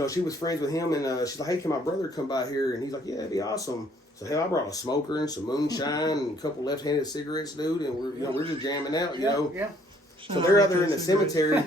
she was friends with him, and she's like, hey, can my brother come by here? And he's like, yeah, it'd be awesome. So, hell, I brought a smoker and some moonshine and a couple left-handed cigarettes, dude, and we're just jamming out, you know. Yeah. So they're out there in the cemetery.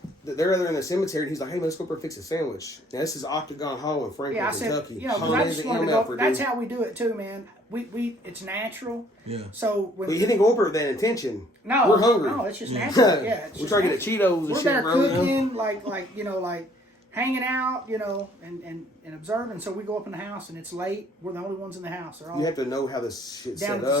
They're out there in the cemetery, and he's like, hey, man, let's go for a fix a sandwich. Now, this is Octagon Hall in Franklin, Kentucky. I just wanted to go. That's how we do it, too, man. We it's natural. Yeah. So when you didn't go over with that intention. No, we're hungry. No, it's just natural. Yeah, we're trying to get the Cheetos and we're shit, there bro. cooking, like hanging out, and observing. So we go up in the house, and it's late. We're the only ones in the house. You have to know how this shit's set up. Down at the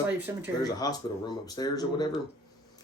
slave cemetery. There's a hospital room upstairs or whatever,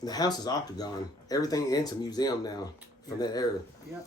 and the house is Octagon. Everything, and it's a museum now from that era. Yeah.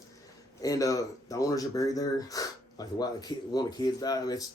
And the owners are buried there. Like one of the kids died. I mean, it's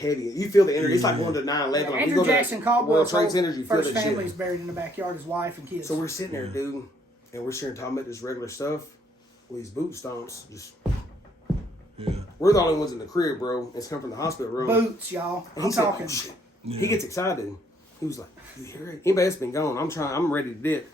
heavy. You feel the energy. It's like going to 9/11. Andrew Jackson Caldwell's first family's family's buried in the backyard. His wife and kids. So we're sitting there, dude, and we're sitting talking about this regular stuff. With these boot stomps, just. Yeah. We're the only ones in the crib, bro. It's come from the hospital room. Boots, y'all. I'm talking. Said, He gets excited. He was like, "You hear it? Anybody that's been gone? I'm ready to dip."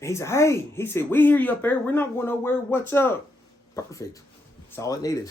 And he said, "Hey," he said, "we hear you up there. We're not going nowhere. What's up?" Perfect. That's all it needed.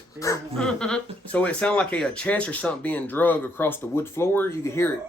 So it sounded like a chest or something being drug across the wood floor. You could hear it.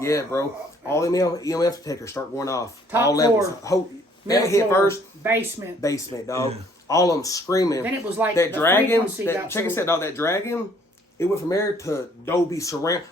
Yeah, bro. All the EMF detectors start going off. Top all levels. Floor. That hit floor, first. Basement, dog. Yeah. all of them screaming. Then it was like that the dragon. frequency That, got check so- this out, that dragon. It went from there to Dolby surround.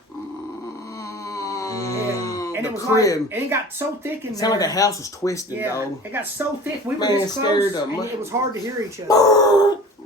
And The it was crib. like, and it got so thick in It sounded there. like the house was twisting, Yeah, dog. it got so thick. We were Man, this scared close, of and my- it was hard to hear each other.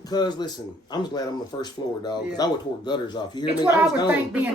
Cause listen, I'm just glad I'm on the first floor, dog. Because Yeah. I would tore gutters off. You hear It's me? what I was would gone. think being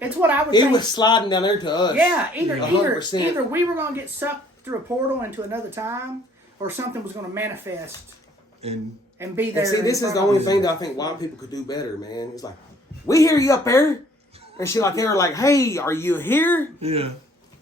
It's what I would It think. was sliding down there to us. Yeah, either 100%. we were going to get sucked through a portal into another time, or something was going to manifest And be there. And see, this in is the front only of us. thing that I think white people could do better, man. It's like, we hear you up there. And she like, they were like, hey, are you here? yeah.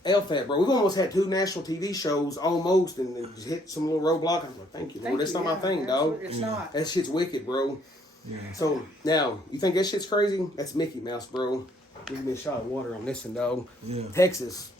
LFAT, bro. We've almost had 2 national TV shows almost and then just hit some little roadblock. I was like, thank you, Lord. That's not my thing, dog. It's not. That shit's wicked, bro. Yeah. So, now, you think that shit's crazy? That's Mickey Mouse, bro. Give me a shot of water on this one, dog. Yeah. Texas.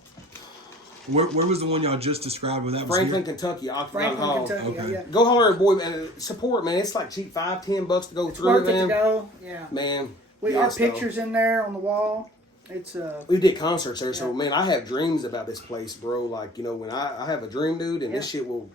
Where was the one y'all just described? Where that was Franklin, here? Kentucky. Octagon Franklin, Hall. Kentucky. Okay. Yeah. Go holler at boy, man. Support, man. It's like cheap, $5-10 to go It's through it, worth it man. to go. Yeah. Man. Our yes, dog. pictures in there on the wall. It's We did concerts there, so Yeah. man, I have dreams about this place, bro. Like, you know, when I have a dream, dude, and this shit will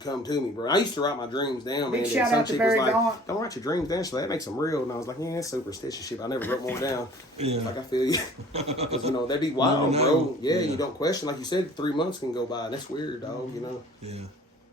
come to me, bro. I used to write my dreams down, Big man. shout and some out to chick Barry was like, Gaunt. don't write your dreams down, so that makes them real. And I was like, yeah, that's superstitious shit. I never wrote more down. Yeah. Like, I feel you. Because, you know, that'd be wild, never bro. know. Yeah, Yeah. you don't question. Like you said, 3 months can go by, and that's weird, dog, you know. Yeah.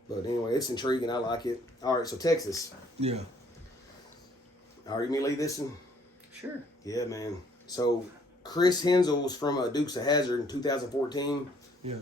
But anyway, it's intriguing. I like it. All right, so Texas. Yeah. All right, you mean leave this in? sure. Yeah, man. So Chris Hensel was from Dukes of Hazzard in 2014. Yeah.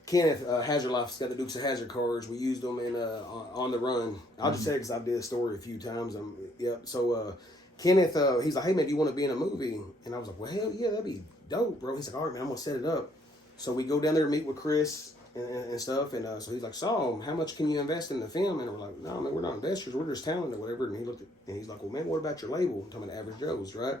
Kenneth Hazard Life's got the Dukes of Hazzard cards. We used them in on the run. I'll just say because I did a story a few times. Yep. So Kenneth, he's like, "Hey man, do you want to be in a movie?" And I was like, "Well, hell yeah, that'd be dope, bro." He's like, "All right, man, I'm gonna set it up." So we go down there to meet with Chris and stuff. And so he's like, "So how much can you invest in the film?" And we're like, "No, man, we're not investors. We're just talent or whatever." And he looked at, and he's like, "Well, man, what about your label?" I'm talking about Average Joe's, right?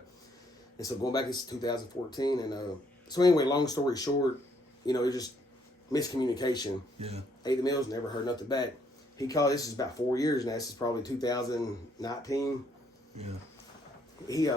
And so going back, it's 2014, and so anyway, long story short, you know, it just miscommunication. Yeah. Ate the meals, never heard nothing back. He called. This is about 4 years now. This is probably 2019. Yeah. He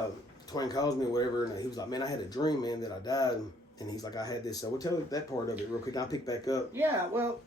Twang calls me or whatever, and he was like, "Man, I had a dream, man, that I died." And he's like, "I had this." So we'll tell you that part of it real quick. I'll pick back up. Yeah, well,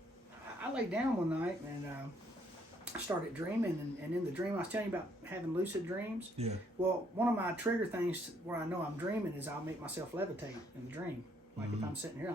I laid down one night and I started dreaming, and in the dream I was telling you about having lucid dreams. Yeah. Well, one of my trigger things where I know I'm dreaming is I'll make myself levitate in the dream. Like if I'm sitting here,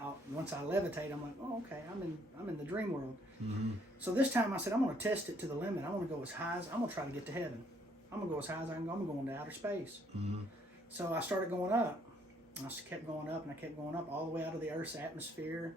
I'll once I levitate, I'm like, oh, okay, I'm in the dream world. Mm-hmm. So this time I said, I'm going to test it to the limit. I want to go as high as I'm going to try to get to heaven. I'm going to go as high as I can go. I'm going into outer space. Mm-hmm. So I started going up. I just kept going up and I kept going up all the way out of the Earth's atmosphere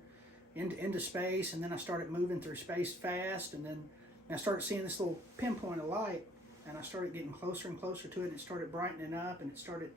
into space, and then I started moving through space fast, and then I started seeing this little pinpoint of light, and I started getting closer and closer to it, and it started brightening up, and it started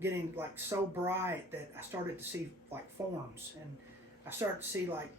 getting like so bright that I started to see like forms, and I started to see like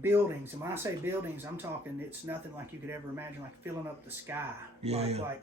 buildings. And when I say buildings, I'm talking it's nothing like you could ever imagine, like filling up the sky. Like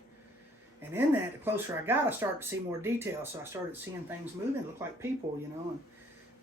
and in that, the closer I got, I started to see more detail. So I started seeing things moving, look like people, you know,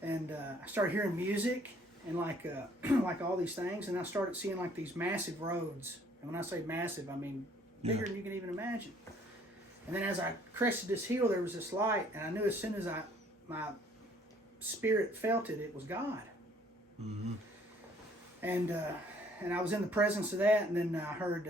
and I started hearing music and like all these things, and I started seeing like these massive roads. And when I say massive, I mean bigger than you can even imagine. And then as I crested this hill, there was this light, and I knew as soon as my spirit felt it, it was God. Mm-hmm. And I was in the presence of that, and then I heard,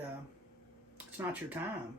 "It's not your time.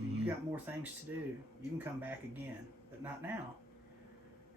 Mm-hmm. You got more things to do. You can come back again, but not now."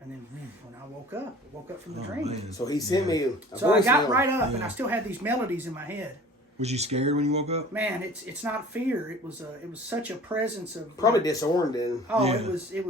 And then when I woke up from the dream. Man. So he sent me a So I got voicemail. right up, and I still had these melodies in my head. Was you scared when you woke up? Man, it's not fear. It was such a presence of Probably disoriented. Oh, Yeah. it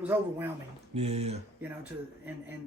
was overwhelming. Yeah. You know,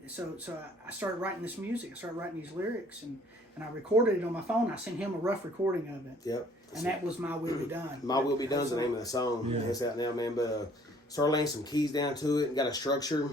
so I started writing this music. I started writing these lyrics, and I recorded it on my phone. I sent him a rough recording of it. Yep. And that was My Will Be Done. My Will Be Done is the name of the song. Yeah. It's out now, man. But started laying some keys down to it and got a structure.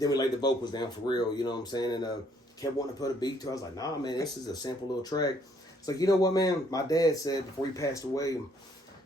Then we laid the vocals down for real, you know what I'm saying? And kept wanting to put a beat to it. I was like, nah, man, this is a simple little track. It's like, you know what, man? My dad said before he passed away,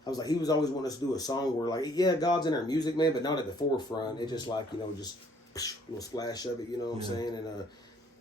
I was like, he was always wanting us to do a song where, like, yeah, God's in our music, man, but not at the forefront. It's just like, you know, just a little splash of it, you know what I'm saying? And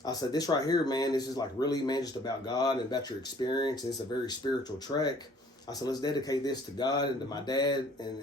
I said, this right here, man, this is like really, man, just about God and about your experience. And it's a very spiritual track. I said, let's dedicate this to God and to my dad. And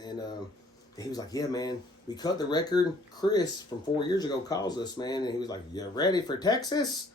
he was like, yeah, man. We cut the record. Chris from 4 years ago calls us, man, and he was like, you ready for Texas?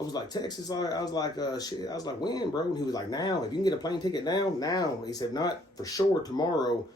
I was like, Texas. I was like, shit. I was like, when, bro? And he was like, now. If you can get a plane ticket now. He said, not for sure tomorrow.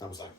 I was like,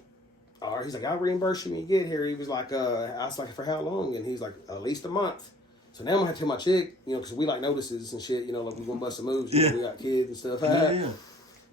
all right. He's like, I'll reimburse you when you get here. He was like, I was like, for how long? And he's like, at least a month. So now I'm gonna have to tell my chick, because we like notices and shit, like we're gonna bust some moves. We got kids and stuff. Yeah.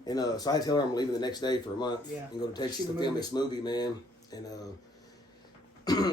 And so I tell her I'm leaving the next day for a month and go to Texas to film this movie, man. And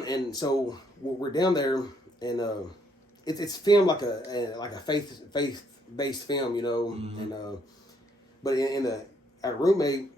and so we're down there, and it's filmed like a faith based film, And but in our roommate,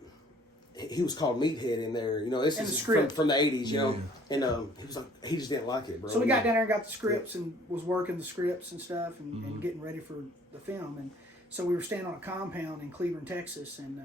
he was called Meathead in there, This is from the 80s, And he was like, he just didn't like it, bro. So we got down there and got the scripts and was working the scripts and stuff and getting ready for the film. And so we were staying on a compound in Cleveland, Texas, and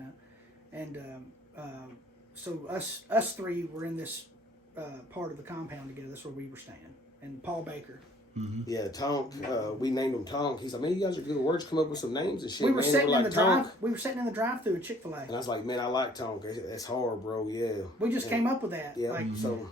so us three were in this part of the compound together. That's where we were staying. And Paul Baker. Mm-hmm. Yeah, Tonk. We named him Tonk. He's like, man, you guys are good words. Come up with some names and shit. We were sitting in like, We were sitting in the drive-through at Chick-fil-A. And I was like, man, I like Tonk. That's hard, bro. Yeah. We just came up with that. Yeah.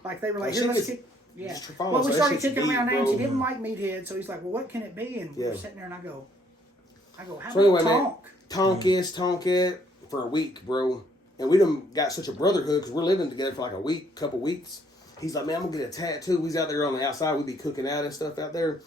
Like they were like, here, let's kick. Yeah. Well, we started kicking around names. He didn't like Meathead, so he's like, well, what can it be? And we were sitting there, and I go, how about Tonk? Tonk for a week, bro. And we done got such a brotherhood because we're living together for like a week, couple weeks. He's like, man, I'm gonna get a tattoo. He's out there on the outside. We be cooking out and stuff out there.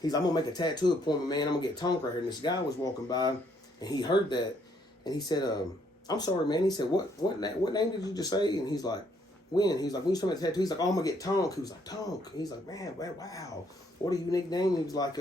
He's like, I'm gonna make a tattoo appointment, man. I'm gonna get Tonk right here. And this guy was walking by, and he heard that, and he said, I'm sorry, man. He said, what name did you just say? And he's like, when? He's like, when you talking about tattoo? He's like, oh, I'm gonna get Tonk. He was like, Tonk. He's like, man, wow. What a unique name. He was like,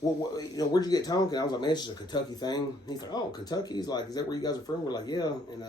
where'd you get Tonk? And I was like, man, it's just a Kentucky thing. He's like, oh, Kentucky? He's like, is that where you guys are from? We're like, yeah. And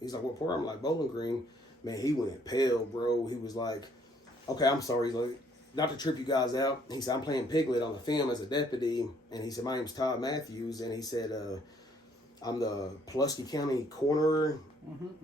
he's like, what part? I'm like, Bowling Green. Man, he went pale, bro. He was like, okay, I'm sorry. He's like, not to trip you guys out. He said, I'm playing Piglet on the film as a deputy. And he said, my name's Todd Matthews. And he said, I'm the Pulaski County coroner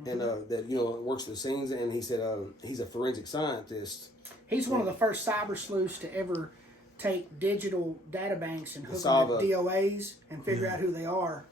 and that, works the scenes. And he said, he's a forensic scientist. He's one of the first cyber sleuths to ever take digital data banks and hook them to DOAs and figure out who they are.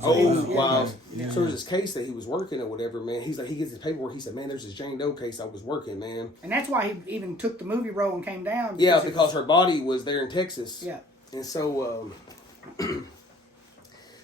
So wow. Yeah. So there's this case that he was working or whatever, man. He's like, he gets his paperwork. He said, man, there's this Jane Doe case I was working, man. And that's why he even took the movie role and came down. Because her body was there in Texas. Yeah. And so,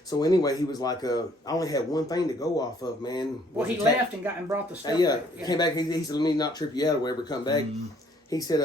so anyway, he was like, I only had one thing to go off of, man. Well, he left and brought the stuff. Came back. He said, let me not trip you out or whatever, come back. He said,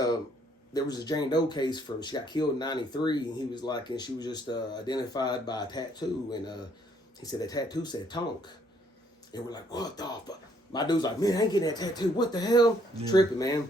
there was a Jane Doe case she got killed in 93. And he was like, and she was just identified by a tattoo. And he said, that tattoo said Tonk. And we're like, what the fuck? My dude's like, man, I ain't getting that tattoo. What the hell? Yeah. Tripping, man.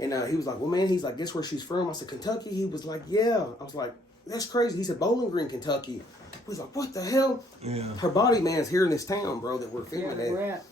And he was like, well, man, he's like, guess where she's from? I said, Kentucky. He was like, yeah. I was like, that's crazy. He said, Bowling Green, Kentucky. He was like, what the hell? Yeah. Her body, man's here in this town, bro, that we're filming at.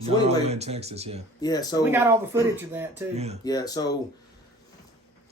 So anyway, in Texas, yeah. Yeah, so we got all the footage of that too. Yeah, so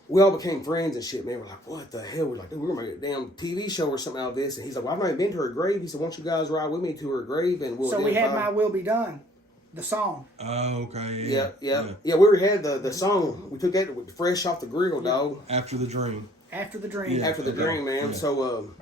we all became friends and shit, man. We're like, what the hell? We're like, dude, we're gonna make a damn TV show or something out of this. And he's like, well, I've not even been to her grave. He said, why don't you guys ride with me to her grave and we'll. So we had My Will Be Done, the song. Oh, okay. Yeah. We already had the song. We took that fresh off the grill, dog. After the dream. After the dream. After the dream, man. Yeah. So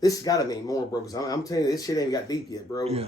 this has got to mean more, bro. Because I'm telling you, this shit ain't got deep yet, bro. Yeah.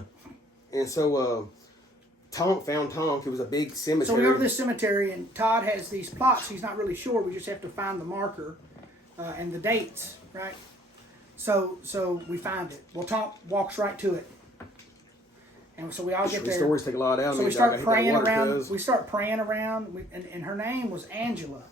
And so Tonk found Tonk. It was a big cemetery. So we go to this cemetery, and Todd has these plots. He's not really sure. We just have to find the marker and the dates, right? So we find it. Well, Tonk walks right to it. And so we all get there. Stories take a lot out. So we start praying around. We start praying around, and her name was Angela.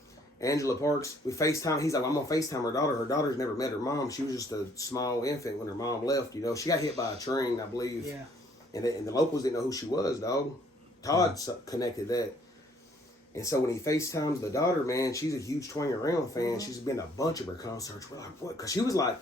Angela Parks. We FaceTime. He's like, I'm gonna FaceTime her daughter. Her daughter's never met her mom. She was just a small infant when her mom left. She got hit by a train, I believe. Yeah. And the locals didn't know who she was, dog. Todd connected that. And so when he FaceTimes the daughter, man, she's a huge Twang Around fan. She's been to a bunch of her concerts. We're like, what? Because she was like,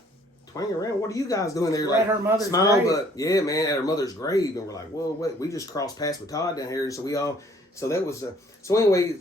Twang Around, what are you guys doing there? At her mother's grave. But yeah, man, at her mother's grave. And we're like, whoa, what? We just crossed paths with Todd down here. And so that was, so anyway,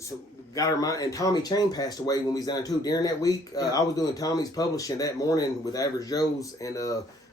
got her mind. And Tommy Chain passed away when we was down there too. During that week, I was doing Tommy's publishing that morning with Average Joe's. And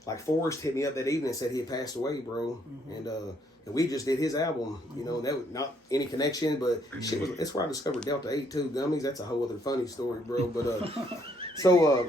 like Forrest hit me up that evening and said he had passed away, bro. And we just did his album, and that was not any connection, but shit that's where I discovered Delta 8-2 gummies. That's a whole other funny story, bro. But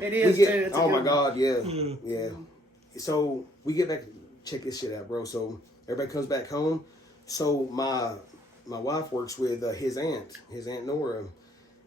it is. It's oh my God, yeah. So we get back, check this shit out, bro. So everybody comes back home. So my wife works with his aunt Nora,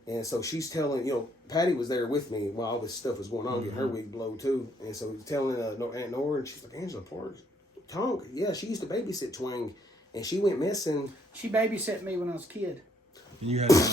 And so she's telling, Patty was there with me while all this stuff was going on, getting her wig blown too. And so he's telling Aunt Nora, and she's like, Angela Parks, Tonk, yeah, she used to babysit Twang, and she went missing. She babysat me when I was a kid. And you had no idea.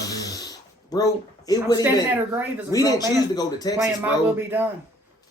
Bro, I was standing at her grave as a we grown didn't choose to go to Texas, playing bro. My Will Be Done.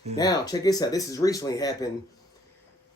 Now, check this out. This has recently happened.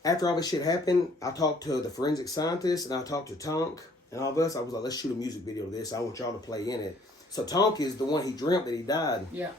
After all this shit happened, I talked to the forensic scientist, and I talked to Tonk and all of us. I was like, let's shoot a music video of this. I want y'all to play in it. So Tonk is the one he dreamt that he died. Yeah.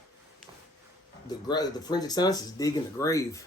The forensic scientist is digging the grave.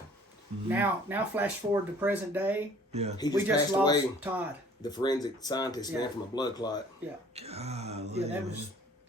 Now flash forward to present day. Yeah. He We just passed lost away. Todd. The forensic scientist, man, from a blood clot. Yeah. Golly, Yeah, man.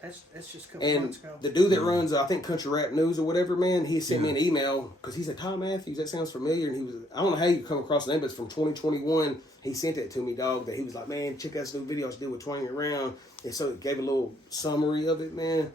that's just a couple And months ago. the dude that runs, I think, Country Rap News or whatever, man, he sent me an email because he said, Tom Matthews, that sounds familiar. And he was, I don't know how you come across the name, but it's from 2021. He sent it to me, dog, that he was like, man, check out this new video I did with Twang around. And so it gave a little summary of it, man.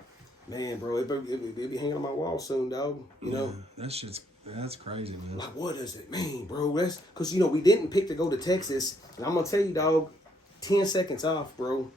Man, bro, it'll be hanging on my wall soon, dog. You know? That's crazy, man. Like, what does it mean, bro? That's because, we didn't pick to go to Texas. And I'm going to tell you, dog, 10 seconds off, bro.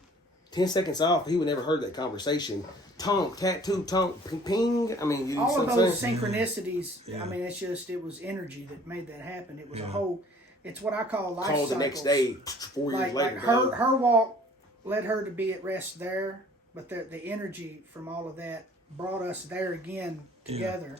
10 seconds off, he would never heard that conversation. Tonk, tattoo, tonk, ping, ping. I mean, you all know of what I'm those saying? synchronicities. Yeah. I mean, it was energy that made that happen. It was a whole. It's what I call life Called cycles. the next day, 4 years later. Like her walk led her to be at rest there, but the energy from all of that brought us there again together,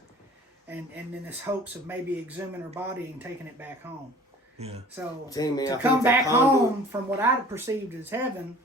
and then this hopes of maybe exhuming her body and taking it back home. Yeah. So Dang, man, I to think come it's a back conduit. home from what I perceived as heaven,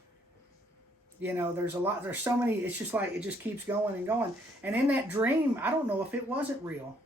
there's so many. It's just like it just keeps going and going. And in that dream, I don't know if it wasn't real.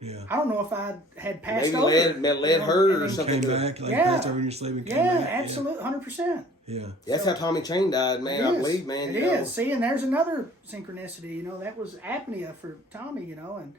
Yeah. I don't know if I had passed Maybe over. led her or something. Came back, like Yeah. passed over in your sleep and came Yeah, back. absolutely, 100%. Yeah. That's how Tommy Chain died, man. I believe, man. It you know. is. See, and there's another synchronicity. That was apnea for Tommy. And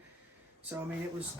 so I mean, it was.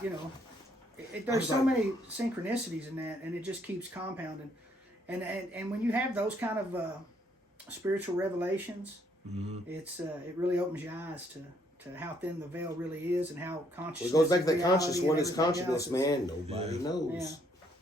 There's so many synchronicities in that, and it just keeps compounding. And when you have those kind of spiritual revelations, it really opens your eyes to how thin the veil really is and how consciousness. It goes back to that reality conscious. and What is everything consciousness, else man? Nobody knows.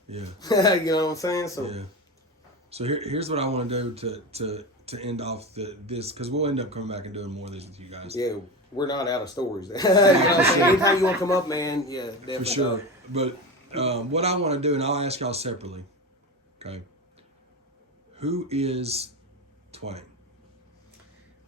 Yeah. You know what I'm saying? So, Yeah. So here's what I want to do to end off this, because we'll end up coming back and doing more of this with you guys. yeah, we're not out of stories. You know what I'm saying? Anytime you want to come up, man, yeah, definitely. For sure. But what I want to do, and I'll ask y'all separately, okay? Who is Twang?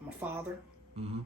I'm a father, Mm-hmm.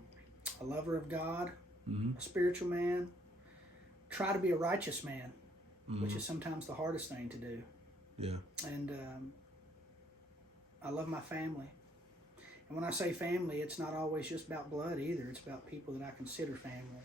a lover of God, Mm-hmm. a spiritual man. Try to be a righteous man, Mm-hmm. which is sometimes the hardest thing to do. Yeah. And I love my family. And when I say family, it's not always just about blood either. It's about people that I consider family.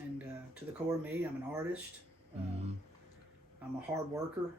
And to the core of me, I'm an artist. I'm a hard worker.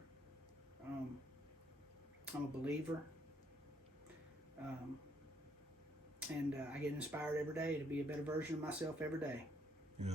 I'm a believer. And I get inspired every day to be a better version of myself every day. Yeah.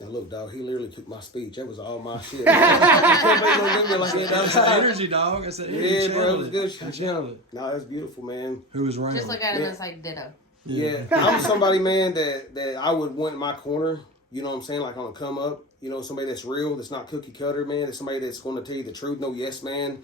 Now look, dog, he literally took my speech. That was all my shit. That's Energy, dog. I said, Yeah, bro, it was good. I channeled it. No, it was beautiful, man. Who was Ryan? Just look at him and say ditto. Yeah, I'm somebody, man, that I would want in my corner. You know what I'm saying? Like on a come up. Somebody that's real, that's not cookie cutter, man. That's somebody that's going to tell you the truth. No yes, man.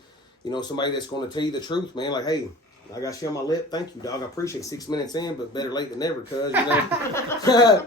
Somebody that's going to tell you the truth, man. Like, hey, I got shit on my lip. Thank you, dog. I appreciate 6 minutes in, but better late than never, cuz, I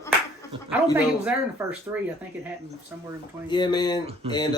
don't think it was there in the first 3. I think it happened somewhere in between. Yeah, man. And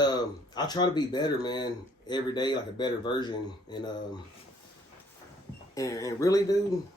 I try to be better, man, every day, like a better version. And really, dude,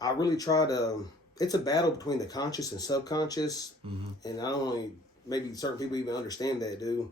I really try to. It's a battle between the conscious and subconscious, and I don't only maybe certain people even understand that, dude.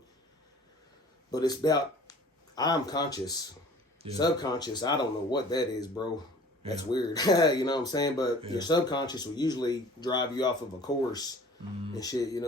But it's about I'm conscious, subconscious. I don't know what that is, bro. That's weird. You know what I'm saying? But your subconscious will usually drive you off of a course and shit, And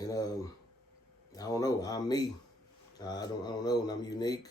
I don't know. I'm me. I don't know, and I'm unique.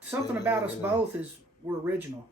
Something about us both is we're original.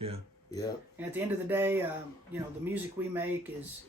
Yeah. Yeah. And at the end of the day, the music we make is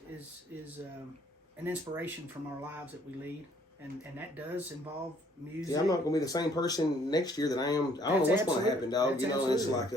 an inspiration from our lives that we lead, and that does involve music. Yeah, I'm not gonna be the same person next year that I am. I don't know what's gonna happen, dog. That's It's like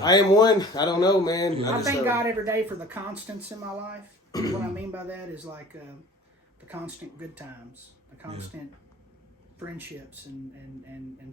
I am one. I don't know, man. I thank God every day for the constants in my life. What I mean by that is like the constant good times, the constant friendships and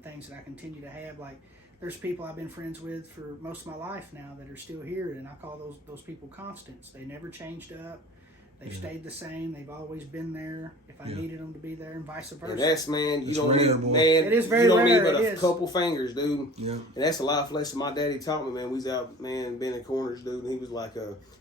things that I continue to have. Like there's people I've been friends with for most of my life now that are still here, and I call those people constants. They never changed up. They've stayed the same. They've always been there if I needed them to be there, and vice versa. And that's, man, you It's don't rare, need, boy. man, It is very you don't rare, need but it a is. couple fingers, dude. Yeah. And that's a life lesson my daddy taught me, man. We was out, man, been in corners, dude, and he was like,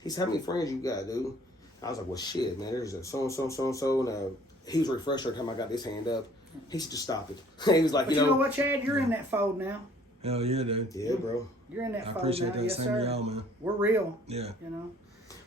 he said, how many friends you got, dude? I was like, well, shit, man, there's a so-and-so, and he was refreshed every time I got this hand up. He said, just stop it. He was like, But you know what, Chad? You're in that fold now. Hell yeah, dude. Yeah, bro. You're in that I fold appreciate now. that. Yes, Same sir. to y'all, man. We're real. Yeah. You know.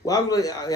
Well,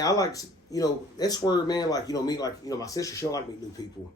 I like, you know, that's where, man, like, you know, me, like, you know, my sister, she'll like meet new people.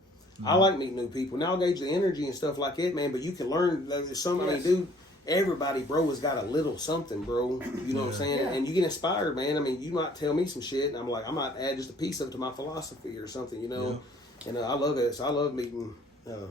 I like meeting new people. Now, I'll gauge the energy and stuff like that, man, but you can learn, like, there's some, I mean, dude, everybody, bro, has got a little something, bro. You know what I'm saying? Yeah. And you get inspired, man. I mean, you might tell me some shit, and I'm like, I might add just a piece of it to my philosophy or something, you know? Yeah. And I love it. So I love meeting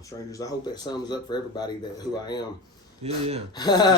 strangers. I hope that sums up for everybody that who I am. Yeah, yeah.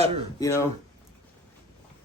For sure. You know?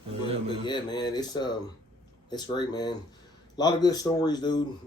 Yeah, man. But yeah, man, it's great, man. A lot of good stories, dude.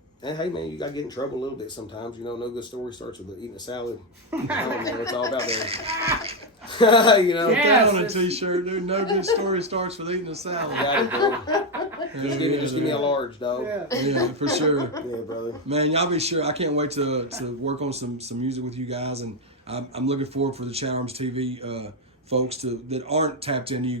And hey, man, you gotta get in trouble a little bit sometimes. You know, no good story starts with eating a salad. You know, man, it's all about that. You know, Yeah. Put that on a t-shirt, dude. No good story starts with eating a salad. got it, bro. Just give me a large, dog. Yeah. Yeah, for sure. Yeah, brother. Man, y'all be sure. I can't wait to work on some music with you guys, and I'm looking forward for the ChadArmesTV folks that aren't tapped into you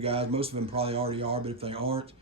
guys. Most of them probably already are, but if they aren't,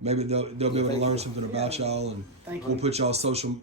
maybe they'll be able to learn something about y'all, and Thank we'll you. put y'all social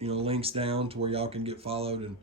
links down to where y'all can get followed, and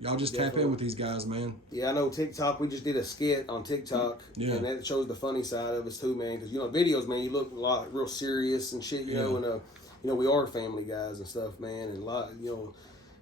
y'all just tap in with these guys, man. Yeah, I know TikTok. We just did a skit on TikTok, Yeah. and that shows the funny side of us too, man. Because you know, videos, man, you look a lot real serious and shit, you know, and you know, we are family guys and stuff, man, and a lot, you know,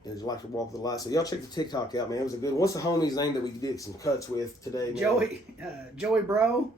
and just like to walk the line. So y'all check the TikTok out, man. It was a good one. What's the homie's name that we did some cuts with today, man? Joey Bro.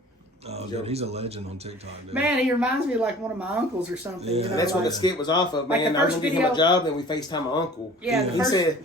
Oh, dude, he's a legend on TikTok, dude. Man, he reminds me of like one of my uncles or something. Yeah. You know, That's what like, the skit was off of, like man. the I was first gonna give him a video- job, then we FaceTime my uncle. Yeah, the He first, said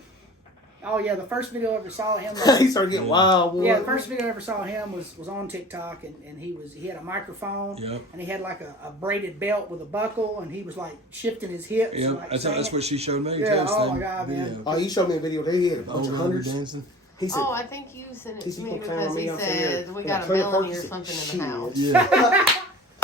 the first video I ever saw him. he started getting wild. Boy. Yeah, the first video I ever saw him was on TikTok, and he had a microphone, Yep. and he had like a braided belt with a buckle, and he was like shifting his hips. Yeah, and, like, that's singing. what she showed me. Yeah, too, oh same my God, man. video. Oh, he showed me a video. He had a bunch of Over hundreds. dancing. He said, Oh, I think you sent it He's to me gonna clown because me he up there. said we got a Trailer felony or park, something shit. in the house. Yeah.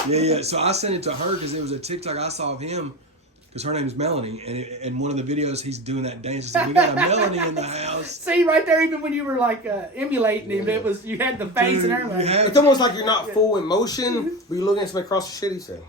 Yeah. So I sent it to her because it was a TikTok I saw of him, because her name is Melanie, and one of the videos he's doing that dance. He said, "We got a Melanie in the house." See right there, even when you were like emulating him, it was you had the face Dude, and everything. you had- it's almost like you're not full in motion, but you're looking at somebody across the shit. He said,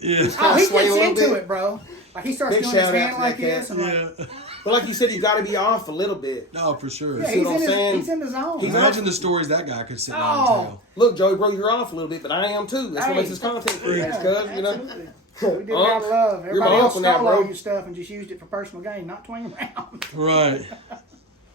Yeah. Oh, he swaying a gets little into bit. it, bro. Like he starts Big doing his shout out hand to like that this, cat. and like, Yeah. but like you said, you got to be off a little bit. No, for sure. yeah, see what I'm saying? he's in the zone. He's Imagine the stories that guy could sit down and Oh. tell. Look, Joey, bro, you're off a little bit, but I am too. That's what Hey. makes this content creators, Yeah, cuz, you know. absolutely. We did it out of love. You're my Everybody else uncle now, stole all bro. your stuff and just used it for personal gain, not twang around. Right.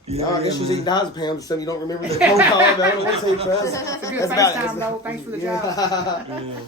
Yeah, No, I guess yeah, she's man. eating diazepam or something. You don't remember the phone call. Let's see, cuz. It's a good FaceTime, though. Thanks for the job. Yeah.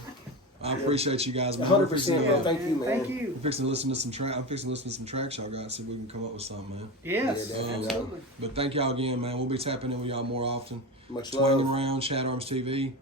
I appreciate you guys, man. 100%, bro. I'm Thank you, man. Thank you. fixing to listen to some track. I'm fixing to listen to some tracks y'all got, see if we can come up with something, man. Yes, Yeah, definitely. absolutely. But thank y'all again, man. We'll be tapping in with y'all more often. Much Twanging love. around, ChadArmesTV.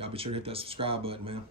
Y'all be sure to hit that subscribe button, man.